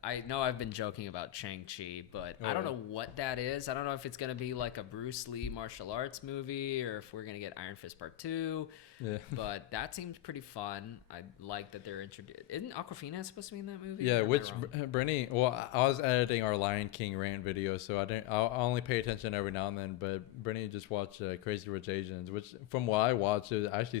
I know I've been joking about Shang-Chi, but I don't know what that is. I don't know if it's going to be like a Bruce Lee martial arts movie or if we're going to get Iron Fist Part 2. Yeah. But that seems pretty fun. I like that they're introduced. Isn't Awkwafina supposed to be in that movie? Yeah, Or am I which wrong? Brittany? Well, I was editing our Lion King rant video, so I only pay attention every now and then. But Brittany just watched Crazy Rich Asians, which from what I watched, it actually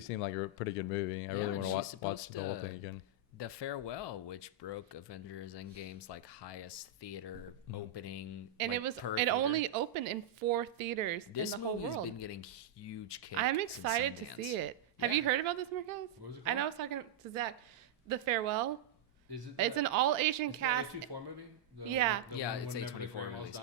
seemed like a pretty good movie. I really and want she's to watch supposed the whole to- thing again. The Farewell, which broke Avengers Endgame's like highest theater opening. And like, it was per it theater. only opened in 4 theaters This in the whole movie's world. been getting huge cake. I'm since excited to Sundance. see it. Have you Yeah. heard about this, Marquez? What was it I know I called? was talking to Zach. The Farewell. Is it? It's an all Asian Is cast. that A24 movie? Yeah. Yeah, one it's when A24 Beverly Farrell's release.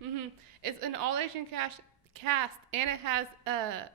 dying? It's an all Asian cast, and it has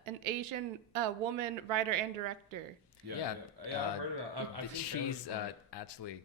an Asian woman writer and director. Yeah, I've heard about. I've seen she's trailers for it. actually.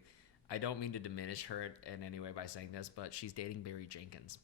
I don't mean to diminish her in any way by saying this, but she's dating Barry Jenkins.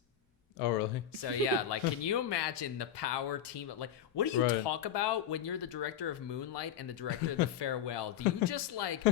Oh, really? So yeah, like, can you imagine the power team? Like, what do you Right. talk about when you're the director of Moonlight and the director of The Farewell? Do you just like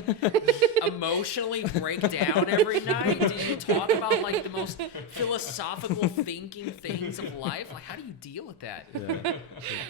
emotionally break down every night? Do you talk about like the most philosophical thinking things of life? Like, how do you deal with that? Yeah.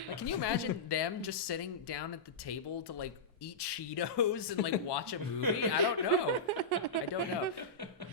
Like, can you imagine them just sitting down at the table to like eat Cheetos and like watch a movie? I don't know.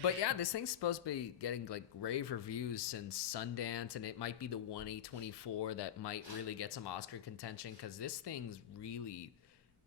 But yeah, this thing's supposed to be getting like rave reviews since Sundance, and it might be the one A24 that might really get some Oscar contention because this thing's really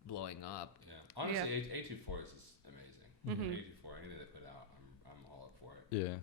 blowing up. Yeah, honestly, A24 is just amazing. A24, anything they put out, I'm all up for it. Yeah.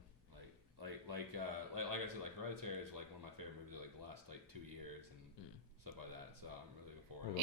Like I said, like Hereditary is like one of my favorite movies of like the last like 2 years and stuff like that. So I'm really looking forward.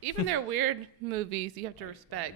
Even their weird movies, you have to respect.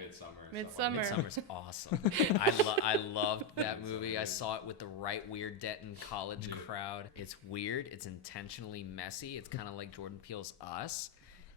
Midsummer. Midsummer's awesome. I loved that movie. I saw it with the right Weird Denton college crowd. It's weird. It's intentionally messy. It's kind of like Jordan Peele's Us.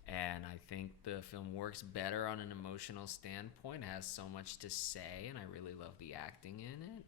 And I think the film works better on an emotional standpoint. It has so much to say, and I really love the acting in it.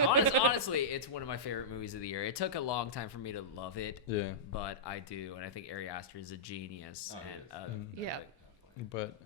And honestly, it's one of my favorite movies of the year. It took a long time for me to love it, but I do, and I think Ari Aster is a genius. But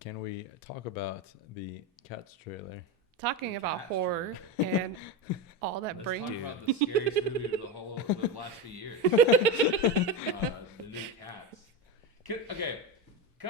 can we talk about the Cats trailer? Talking about horror and all that brings. Let's talk about the scariest movie of the last few years. The new Cats.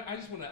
I just want to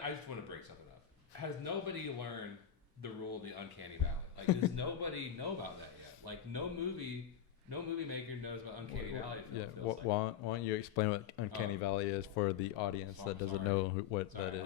bring something up. Has nobody learned the rule of the uncanny valley? Like, does nobody know about that yet? Like, no movie maker knows about uncanny valley. Yeah. Why don't you explain what uncanny valley is for the audience that doesn't know what that is?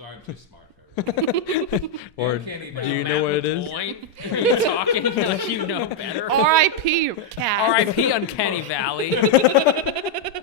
I'm too smart. Or do you know what it is? Are you talking like you know better? R.I.P. Cat. R.I.P. Uncanny Valley. R.I.P.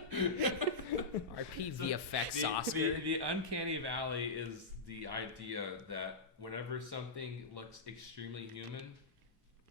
VFX Oscar. The uncanny valley is the idea that whenever something looks extremely human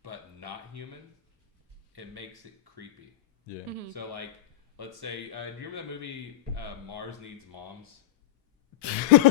but not human, it makes it creepy. Yeah. So, like, let's say, do you remember that movie Mars Needs Moms? That's a good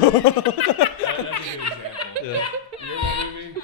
example. Yeah. You remember that movie?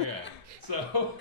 Okay. So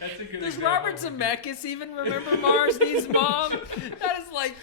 that's a good Does example. Robert Zemeckis even remember Mars Needs Mom? That is like...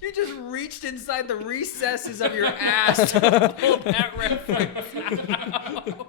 You just reached inside the recesses of your ass to pull that reference out.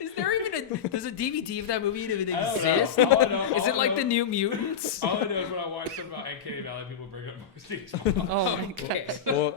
Is there even does a DVD of that movie even exist? Is it like the New Mutants? All I know is when I watch something about Uncanny Valley, people bring up Mars Needs Moms. Oh, okay. Well,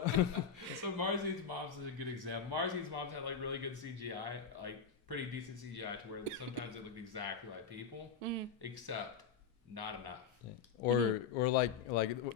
So Mars Needs Moms is a good example. Mars Needs Moms had like really good CGI, like pretty decent CGI to where sometimes they look exactly like people, except not enough. or like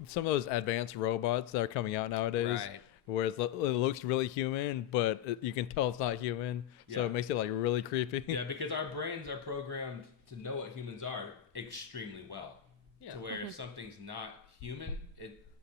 some of those advanced robots that are coming out nowadays, Right. where it looks really human, but you can tell it's not human, so it makes it like really creepy. Yeah, because our brains are programmed to know what humans are extremely well. Yeah. To where if something's not human,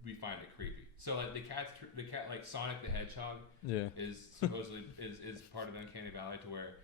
we find it creepy. So like the cat like Sonic the Hedgehog is supposedly is part of the Uncanny Valley, to where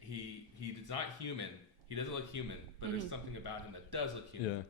he's not human. He doesn't look human, but there's something about him that does look human. Yeah.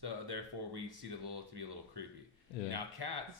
So therefore, we see to be a little creepy. Yeah. Now, Cats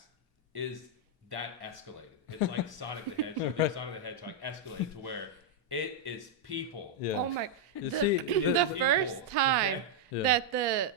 is that escalated. It's like Sonic the Hedgehog. Sonic the Hedgehog escalated to where it is people. Yeah. Oh my! You The, see, the first time Yeah. that the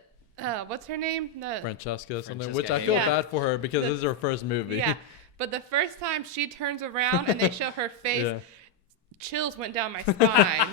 what's her name? Francesca or something, Francesca, which I feel yeah. bad for her because this is her first movie. Yeah, but the first time she turns around and they show her face, Yeah. chills went down my spine.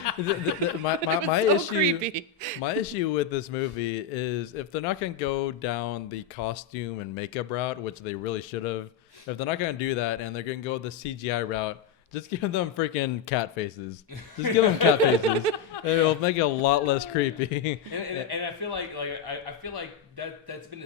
My It was issue, so creepy. my issue with this movie is if they're not gonna go down the costume and makeup route, which they really should have. If they're not gonna do that and they're gonna go the CGI route, just give them freaking cat faces. Just give them cat faces. And it'll make it a lot less creepy. And I feel like I feel like that's been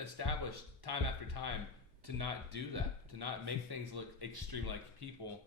established time after time to not do that, to not make things look extreme like people,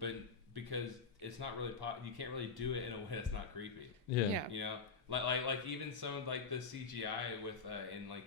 but because it's not really you can't really do it in a way that's not creepy. Yeah. You know, like even some of like the CGI with in like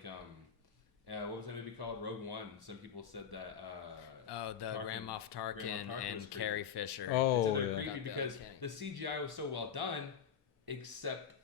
what was that movie called? Rogue One. Some people said that. The Grand Moff Tarkin and Carrie Fisher. Oh, they're yeah. creepy because the CGI was so well done, except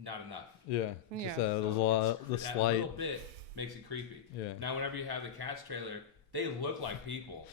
not enough. Yeah. Yeah. Just So the that slight. little bit makes it creepy. Yeah. Now, whenever you have the Cats trailer, they look like people,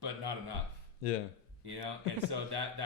but not enough. Yeah. You know, and so that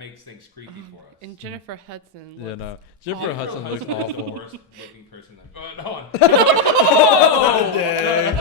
makes things creepy for us. And Jennifer Hudson. Yeah, Looks no. Jennifer Hudson looks is the awful. worst looking person. No one. Oh, Dang.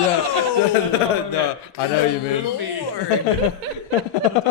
Yeah. No, I know you mean. Lord.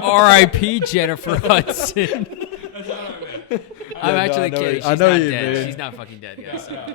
R.I.P. Jennifer Hudson. That's not what I meant. I'm no, actually I know kidding. you- She's I know not you dead. mean. She's not fucking dead, guys. No.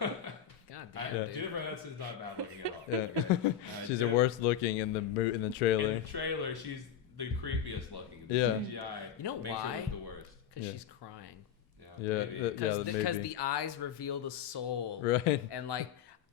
God damn, dude. Jennifer Hudson's not bad looking at all. Yeah. Okay. She's the worst looking in the In the trailer. trailer, she's the creepiest looking. The Yeah. CGI You know makes her why? look the worst. Because Yeah. she's crying. Yeah, maybe. Because maybe. the eyes reveal the soul. Right. And like,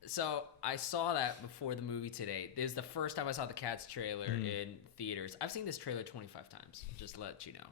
so I saw that before the movie today. This is the first time I saw the Cats trailer in theaters. I've seen this trailer 25 times, just to let you know.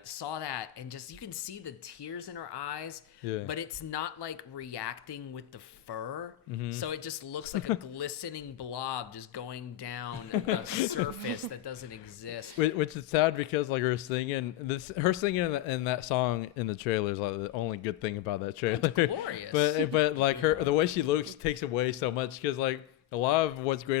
Saw that, and just you can see the tears in her eyes, Yeah. but it's not like reacting with the fur. So it just looks like a glistening blob just going down a surface that doesn't exist. Which is sad because like her singing in that song in the trailer is like the only good thing about that trailer. Glorious. but like the way she looks takes away so much because like a lot of what's great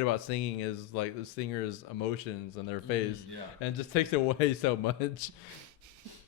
about singing is like the singer's emotions and their face, Yeah. and it just takes away so much.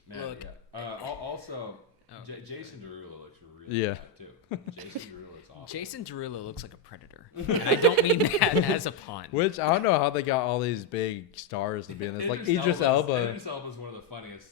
Man, Look. yeah. Also, Oh. Jason Derulo looks really Yeah. bad too. Jason Derulo looks awful. Jason Derulo looks like a predator, and I don't mean that as a pun. Which I don't know how they got all these big stars to be in this. Like Idris Idris Elba. Elba's one of the funniest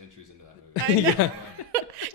entries into that movie. I know. Yeah.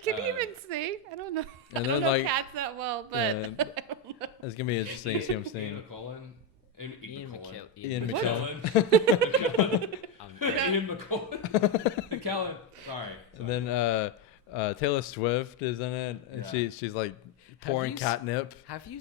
Can you even sing? I don't know. And I then, don't know like- cats that well, but Yeah. I don't know. It's gonna be interesting to see him Ian sing. McKellen. Ian Ian McKellen. McKellen. I'm- Ian McKellen. McKellen. Sorry. And then Taylor Swift is in it, and Yeah. she's like pouring you s- catnip. Have you?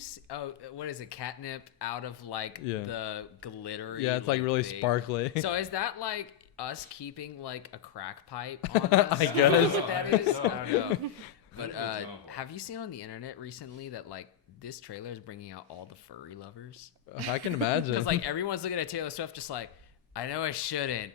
What is it? Catnip out of like Yeah. the glittery. Yeah, it's like really big- sparkly. So is that like us keeping like a crack pipe on us? I guess. What that is? I don't know. But That's have you seen on the internet recently that like this trailer is bringing out all the furry lovers? I can imagine. Because like everyone's looking at Taylor Swift just like, I know I shouldn't,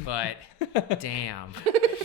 but damn.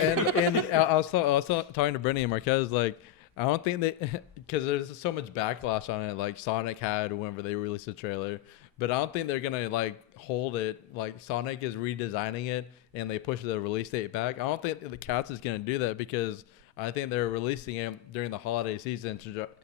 and I was talking to Brittany and Marquez, like, I don't think they, because there's so much backlash on it, like Sonic had whenever they released the trailer, but I don't think they're gonna like hold it. Like Sonic is redesigning it, and they push the release date back. I don't think the Cats is gonna do that because I think they're releasing it during the holiday season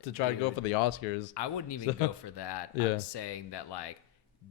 to try to go for the Oscars. I wouldn't even go for that. Yeah. I'm saying that like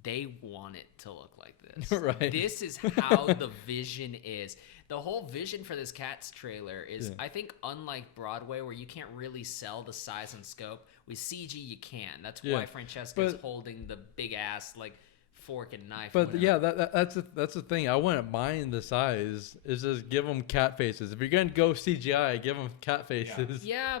they want it to look like this. Right. This is how the vision is. The whole vision for this Cats trailer is, Yeah. I think, unlike Broadway, where you can't really sell the size and scope. With CG, you can. That's Yeah. why Francesca's But- holding the big ass like fork and knife. But whatever. yeah, that's the thing. I wouldn't mind the size. Is just give them cat faces. If you're gonna go CGI, give them cat faces. Yeah,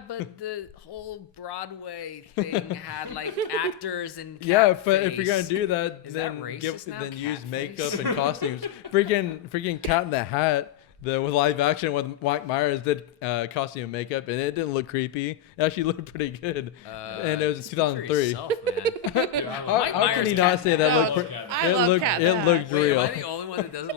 but the whole Broadway thing had like actors and Yeah, cat but if you're gonna face. do that, Is then that racist now? then use Cat makeup face? and costumes. freaking Cat in the Hat. With live action with Mike Myers did costume and makeup, and it didn't look creepy. It actually looked pretty good. And it was in speak for 2003. yourself, man. How can you Myers not Cat say in the that Hat. looked? No, Pre- I it love looked Cat in it the looked Hat. Wait, real. am I the only one that doesn't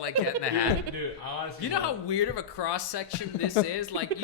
like Cat in the Hat? Dude, honestly. You know how weird of a cross section this is? Like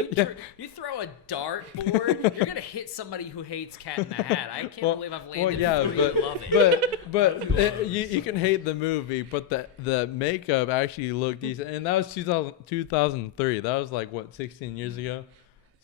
you throw a dartboard, you're gonna hit somebody who hates Cat in the Hat. I can't believe I've landed three who love it. but you can hate the movie, but the makeup actually looked decent, and that was 2003. That was like what 16 years ago.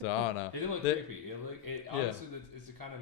So I don't know. It didn't look creepy. Honestly, it's the kind of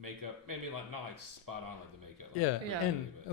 makeup, maybe like not like spot on like the makeup. Yeah,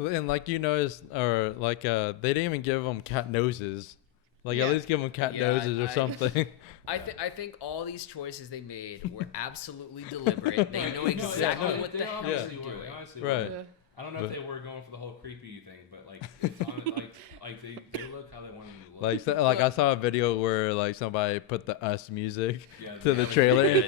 Yeah. and like you noticed, or like they didn't even give them cat noses. Like Yeah. at least give them cat Yeah, noses or something. I think all these choices they made were absolutely deliberate. They know exactly what the hell They they're honestly were. doing. They honestly Right. were. Yeah. I don't know if they were going for the whole creepy thing, but like it's on it, like they look how they wanted them to look. Like I saw a video where like somebody put the Us music Yeah, to the yeah, trailer and it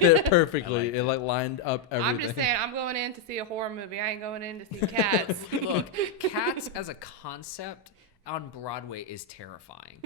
fit perfectly. I liked It like lined up everything. I'm just saying, I'm going in to see a horror movie. I ain't going in to see cats. Look, Cats as a concept on Broadway is terrifying.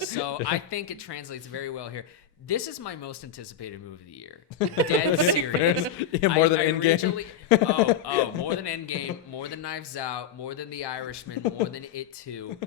So I think it translates very well here. This is my most anticipated movie of the year. Dead serious. Yeah, more than Endgame. originally- Oh, more than Endgame, more than Knives Out, more than The Irishman, more than It 2.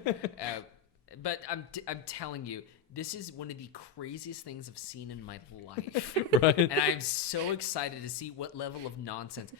But I'm telling you, this is one of the craziest things I've seen in my life. Right. And I'm so excited to see what level of nonsense.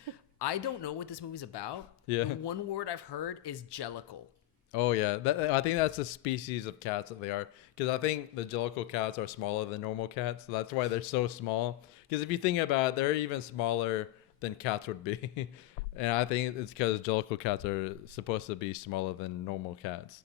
I don't know what this movie's about. Yeah. The one word I've heard is jellicle. Oh yeah, I think that's the species of cats that they are. Because I think the Jellicle cats are smaller than normal cats, so that's why they're so small. Because if you think about it, they're even smaller than cats would be, and I think it's because Jellicle cats are supposed to be smaller than normal cats.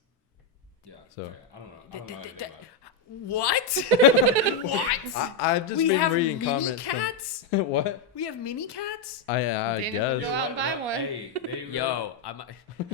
Yeah. So- okay, I don't know. I don't know anything about it. What? What? I've just We been have reading mini comments. cats? What? We have mini cats? I Daniel guess. could go out and buy one. Hey, they really- Yo,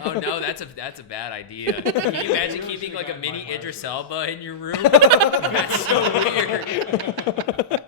oh no, that's a bad idea. Can you imagine really keeping should've like a gotten mini my Idris glasses. Elba in your room? That's so weird.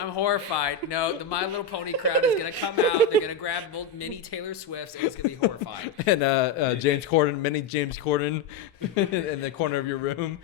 I'm horrified. No, the My Little Pony crowd is gonna come out. They're gonna grab mini Taylor Swifts, and it's gonna be horrifying. And James Corden, mini James Corden, in the corner of your room.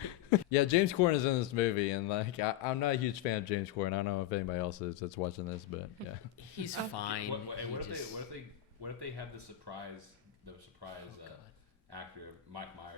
Yeah, James Corden is in this movie, and like I'm not a huge fan of James Corden. I don't know if anybody else is that's watching this, but yeah. He's fine. What He just- if they have the surprise actor Mike Myers?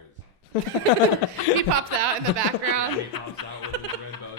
He pops out in the background, He pops out with his red bow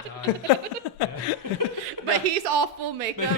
tie. but he's all full makeup.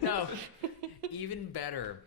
No, even better.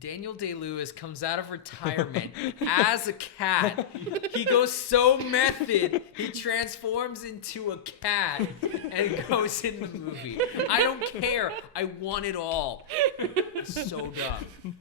Daniel Day-Lewis comes out of retirement as a cat. He goes so method, he transforms into a cat and goes in the movie. I don't care. I want it all. It's so dumb.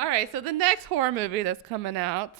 All right, so the next horror movie that's coming out.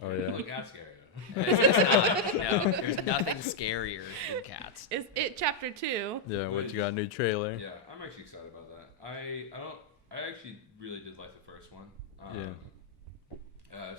Oh yeah. Look, that's scary. It's not. No, there's nothing scarier than cats. Is It Chapter 2. Yeah, what you got a new trailer? Yeah, I'm actually excited about that. I actually really did like the first one.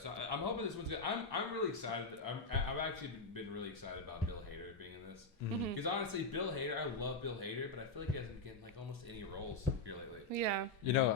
So I'm hoping this one's good. I'm really excited. I've actually been really excited about Bill Hader being in this. Mm-hmm. Because honestly, Bill Hader, I love Bill Hader, but I feel like he hasn't been getting like almost any roles here lately. Yeah. You know,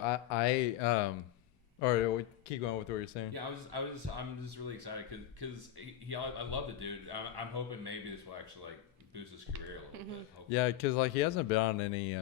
or keep going with what you're saying. Yeah, I'm just really excited because I love the dude. I'm hoping maybe this will actually like boost his career a little bit. Hopefully. Yeah, because like he hasn't been on any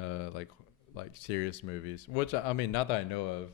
like serious movies, which I mean, not that I know of.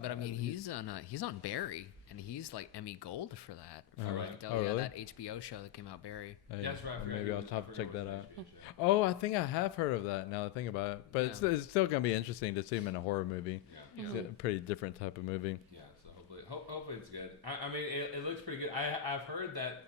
But I mean, he's on Barry, and he's like Emmy Gold for that. For Oh, like, oh, really? that HBO show that came out, Barry. Hey, Yeah, that's right. I forgot maybe he I'll was- have I to check forgot that he was out. on HBO. Oh, I think I have heard of that. Now that I think about it, but Yeah. it's still gonna be interesting to see him in a horror movie. Yeah, It's a pretty different type of movie. yeah. So hopefully it's good. I mean, it looks pretty good. I've heard that.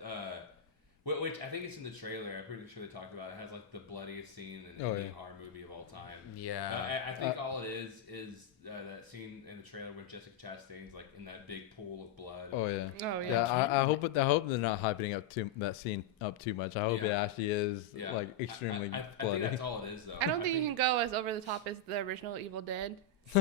Which I think it's in the trailer. I'm pretty sure they talked about it. It has like the bloodiest scene in any horror movie of all time. Yeah. I think all it is that scene in the trailer when Jessica Chastain's like in that big pool of blood. Oh yeah. Oh, yeah. Yeah, I hope they're not hyping up that scene up too much. I hope it Yeah. actually is Yeah. like extremely I bloody. think that's all it is though. I don't think you think- can go as over the top as the original Evil Dead.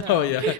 Oh yeah. Yeah,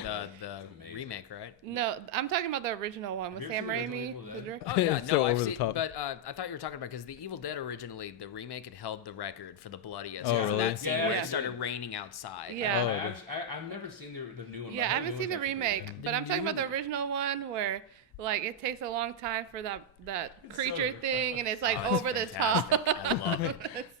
that's The amazing. remake, right? No, I'm talking about the original one with Here's Sam the original Raimi. Evil the Dead. director. Oh yeah, It's so no, I've over the seen, top. but I thought you were talking about because the Evil Dead originally, the remake had held the record for the bloodiest. Oh, So really? that scene Yeah, where yeah. it started raining outside. Yeah. Oh, I've never seen the new one. Yeah, I haven't seen the actually remake, good. but I'm talking about the new- original one where like it takes a long time for that It's creature so- thing and it's like Oh, it's over the fantastic. top. I love it. It's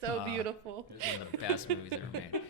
so Uh, beautiful. It's one of the best movies ever made.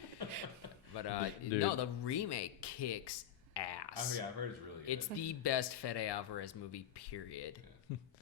But Dude. no, the remake kicks ass. Oh yeah, I've heard it's really good. It's the best Fede Alvarez movie, period.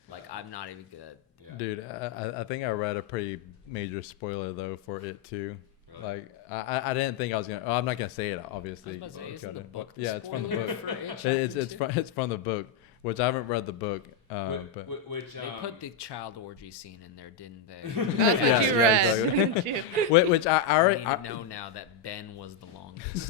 Like, I'm not even good. Yeah. Dude, I think I read a pretty major spoiler though for it too. Really? Like I didn't think I was gonna. Oh, I'm not gonna say it obviously. I was about to say, You isn't the gotta- book the yeah, it's from the spoiler book. for it, It's from the book, which I haven't read the book. But Which They put the child orgy scene in there, didn't they? That's what Yes, you yeah, read. exactly. didn't you? which I I already need to know now that Ben was the longest.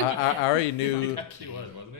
I already knew. It actually was, wasn't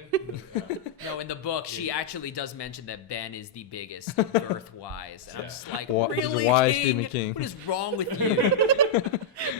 it? No, in the book, she actually does mention that Ben is the biggest girth-wise. And I'm just like, Wha- he's really, wise King? Stephen King. What is wrong with you?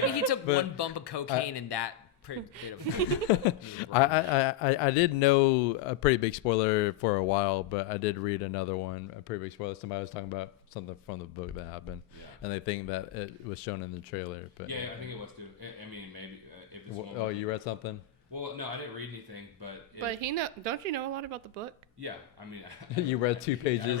Maybe he took But one bump of cocaine in that bit of... I did know a pretty big spoiler for a while, but I did read another one, a pretty big spoiler. Somebody was talking about something from the book that happened, Yeah. and they think that it was shown in the trailer. But Yeah, I think it was too. I mean, maybe if this one. Oh, you read something? Well, no, I didn't read anything, but. But don't you know a lot about the book? Yeah, I mean. You read 2 I pages.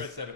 read seven.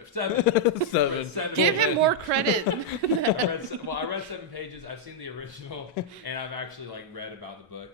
Seven. Seven Give him pages. more credit. I read 7 pages. I've seen the original, and I've actually like read about the book.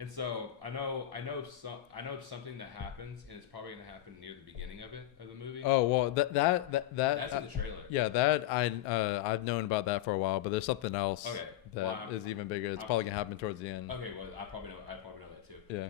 And so I know something that happens, and it's probably gonna happen near the beginning of Oh well, That's in the trailer. yeah, that I've known about that for a while, but there's something else that is even bigger. It's probably gonna happen towards the end. Okay, well I probably know that too. Yeah.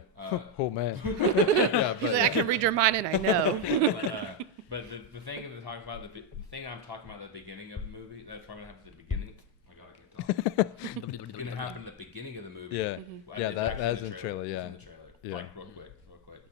Oh man. Yeah, but I can read your mind and I know. But the thing that talks about the thing I'm talking about at the beginning of the movie that's probably gonna happen at the beginning. Oh my god, I can't talk. It's gonna happen at the beginning of the movie. Yeah. Yeah, that's in the trailer. Yeah. It's in the trailer. Yeah. Like real quick.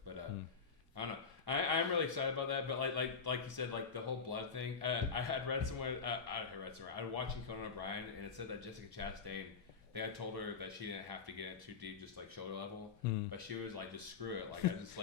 But I don't know. I'm really excited about that. But like you said, like the whole blood thing. I had read somewhere. I was watching Conan O'Brien, and it said that Jessica Chastain. They had told her that she didn't have to get in too deep, just like shoulder level. But she was like, just screw it. Like I just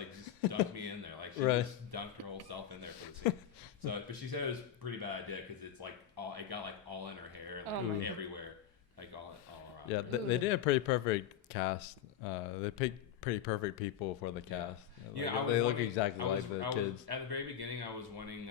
dunk me in there. Like she just dunked her whole self in there for the scene. So, but she said it was a pretty bad idea because it's like it got like all in her hair, like everywhere, like all around. Yeah, they did a pretty perfect cast. They picked pretty perfect people for the cast. Yeah, they look exactly like the kids. At the very beginning, I was wanting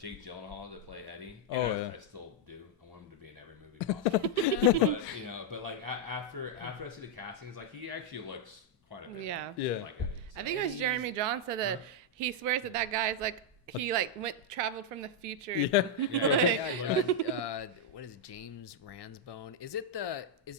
Jake Gyllenhaal to play Eddie. Yeah. I still do. I want him to be in every movie possible. But like after I see the castings, like he actually looks quite a bit. Yeah. Like Eddie. So I think it was Jeremy John said that he swears that guy's like he traveled from the future. Yeah. What is it, James Ransbone? Is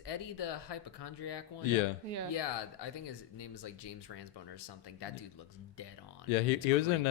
Eddie the hypochondriac one? Yeah. Yeah, I think his name is like James Ransbone or something. That dude looks dead on. Yeah, he was in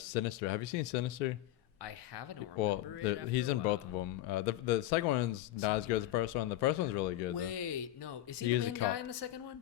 Sinister. Have you seen Sinister? I haven't. Remember it. He's in both of them. The second one's not as good as the first one. The first one's really good. Wait, no, is he the main guy in the second one?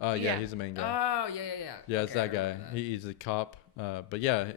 Yeah, he's the main guy. Oh, yeah. Yeah, it's that guy. He's a cop. But yeah,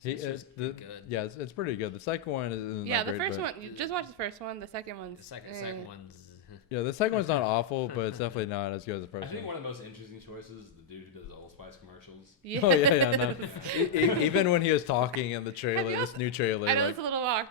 Sinister's good. Yeah, it's pretty good. The second one is the first one. You just watch the first one. The second one's the second one's. Yeah, the second one's not awful, but it's definitely not as good as the first one. I think one of the most interesting choices is the dude who does the Old Spice commercials. Yeah. Oh yeah. No. Even when he was talking in the trailer, this new trailer. I know it's a little off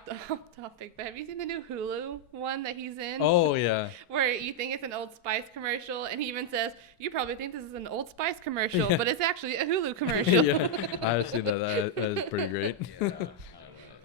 topic, but have you seen the new Hulu one that he's in? Oh yeah. Where you think it's an Old Spice commercial, and he even says, "You probably think this is an Old Spice commercial, but it's actually a Hulu commercial." Yeah, I've seen that. That is pretty great. Yeah,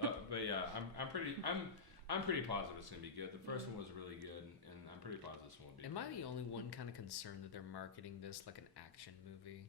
but yeah, I'm pretty positive it's gonna be good. The first one was really good, and I'm pretty positive this one will be. Am I the only one kind of concerned that they're marketing this like an action movie?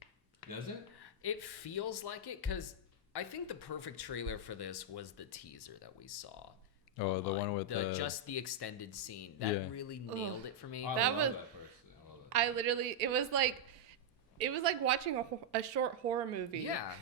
Does it? It feels like it because I think the perfect trailer for this was the teaser that we saw. Oh, the one with just the extended scene that really nailed it for me. That was. I literally, it was like watching a short horror movie. Yeah.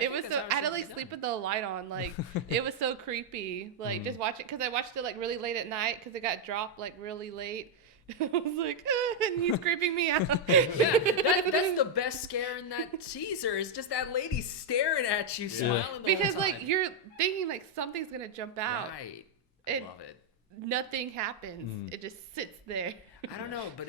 It was so, I had to like sleep with the light on. Like, it was so creepy. Like, just watch it. Cause I watched it like really late at night. Cause it got dropped like really late. I was like, and he's creeping me out. Yeah, that's the best scare in that teaser. Is just that lady staring at you, smiling the because whole time. like you're thinking like something's gonna jump out. Right. I love it. Nothing happens. It just sits there. I don't know, but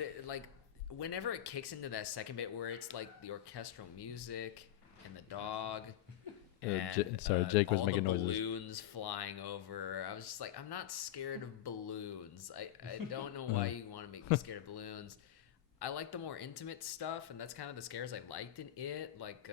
it, like whenever it kicks into that second bit where it's like the orchestral music and the dog. Jake was all making the noises. Balloons flying over. I was just like, I'm not scared of balloons. I don't know why you want to make me scared of balloons. I like the more intimate stuff, and that's kind of the scares I liked in it. Like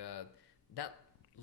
that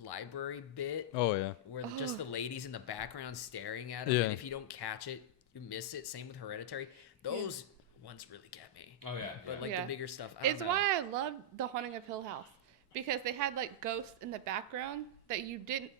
library bit. Oh yeah. Where just the ladies in the background staring at him, and if you don't catch it, you miss it. Same with Hereditary. Those ones really get me. Oh yeah. But like the bigger stuff. It's why I love The Haunting of Hill House. Because they had like ghosts in the background that if you didn't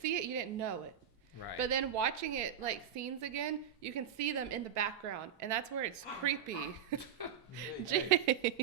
see it, you didn't know it. Right. But then watching it like scenes again, you can see them in the background, and that's where it's creepy.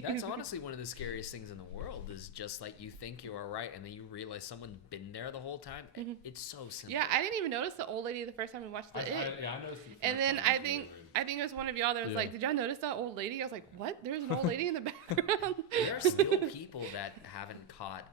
That's honestly one of the scariest things in the world. Is just like you think you're all right, and then you realize someone's been there the whole time. It's so simple. Yeah, I didn't even notice the old lady the first time we watched the It. I noticed. And then I think it was one of y'all that was like, "Did y'all notice that old lady?" I was like, "What? There's an old lady in the background." There are still people that haven't caught.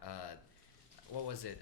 What was it?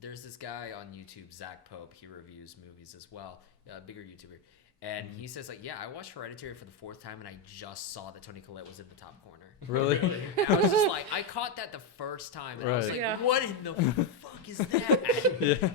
There's this guy on YouTube, Zach Pope. He reviews movies as well. A bigger YouTuber. And he says, like, yeah, I watched Hereditary for the 4th time, and I just saw that Toni Collette was in the top corner. Really? And I was just like, I caught that the first time, and I was like, what in the fuck is that?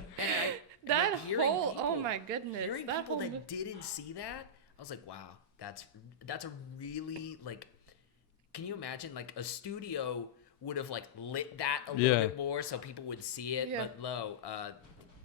That whole, oh my goodness. Hearing that people whole... that didn't see that, I was like, wow, that's a really, like, can you imagine, like, a studio would have like lit that a little bit more so people would see it, but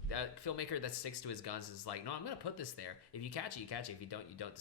that filmmaker that sticks to his guns is like, no, I'm gonna put this there. If you catch it, you catch it. If you don't, you don't.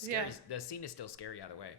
The scene is still scary either way.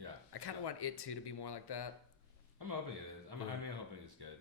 Yeah, I kind of want it to be more like that. I'm hoping it is. I'm hoping it's good.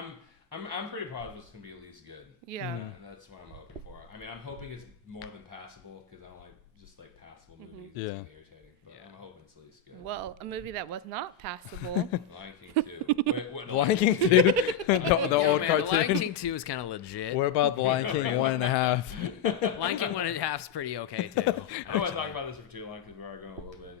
I'm pretty positive it's gonna be at least good. Yeah. And that's what I'm hoping for. I mean, I'm hoping it's more than passable because I don't like just like passable movies. Yeah. It's irritating. But I'm hoping it's at least good. Well, a movie that was not passable. Lion King 2. Wait, what? Lion King 2, the old man, cartoon. The Lion King 2 is kind of legit. What about the Lion King 1.5? Lion King 1.5 is pretty okay too. I don't want to talk about this for too long because we are going a little bit.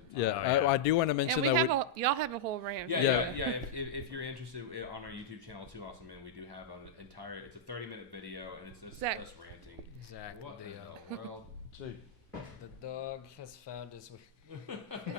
Yeah, I do want to mention and that y'all have a whole rant. Yeah. If you're interested on our YouTube channel, Two Awesome Men, we do have an entire. It's a 30-minute video, and it's just us ranting. Zach, What the world? the dog has found his. It's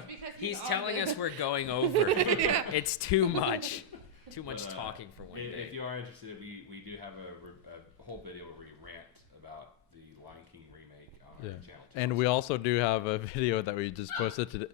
because He's telling us we're going over. Yeah. It's too much. Too much talking for one day. If you are interested, we do have a whole video where we rant about the Lion King remake on our channel. And we also do have a video that we just posted today.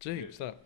Jake, stop.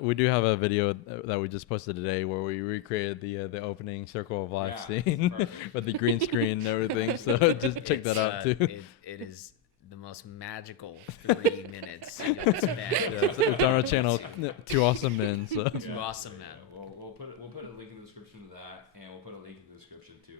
We do have a video that we just posted today where we recreated the opening Circle of Life scene with the green screen and everything. So just check that out too. It is the most magical 3 minutes you'll spend. It's on our channel, Two Awesome Men. So. Two Awesome Men. We'll put a link in the description to that, and we'll put a link in the description to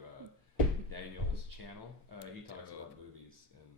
Daniel's channel. He talks about movies, and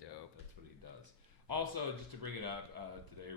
dope. That's what he does. Also, just to bring it up today,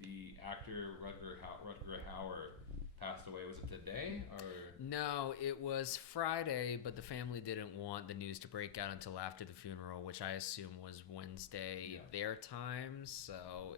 the actor Rutger Hauer passed away. Was it today or? No, it was Friday, but the family didn't want the news to break out until after the funeral, which I assume was Wednesday their time. So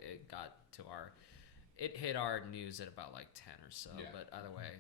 it hit our news at about like 10 or so. Yeah. But either way,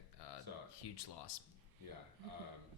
huge loss. Yeah.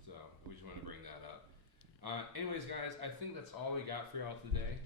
So we just want to bring that up. Anyways, guys, I think that's all we got for y'all today.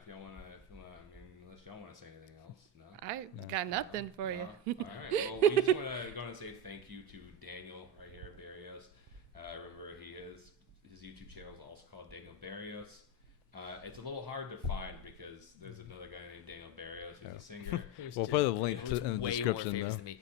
If y'all want to, unless y'all want to say anything else. No? I got nothing for you. All right. Well, we just want to say thank you to Daniel right here, Berrios. Remember, his YouTube channel is also called Daniel Berrios. It's a little hard to find because there's another guy named Daniel Berrios who's a singer. We'll put a link in the description though. Than me.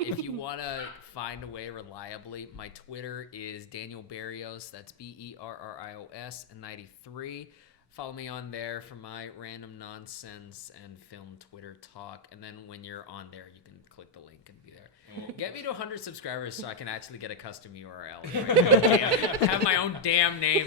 If you want to find a way reliably, my Twitter is Daniel Berrios. That's BERRIOS 93. Follow me on there for my random nonsense and film Twitter talk. And then when you're on there, you can click the link and be there. Get me to 100 subscribers so I can actually get a custom URL. Have my own damn name.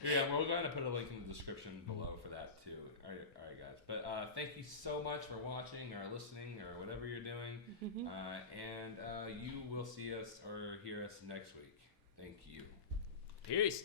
Yeah, we're going to put a link in the description below for that too. All right, guys. But thank you so much for watching or listening or whatever you're doing. And you will see us or hear us next week. Thank you. Peace.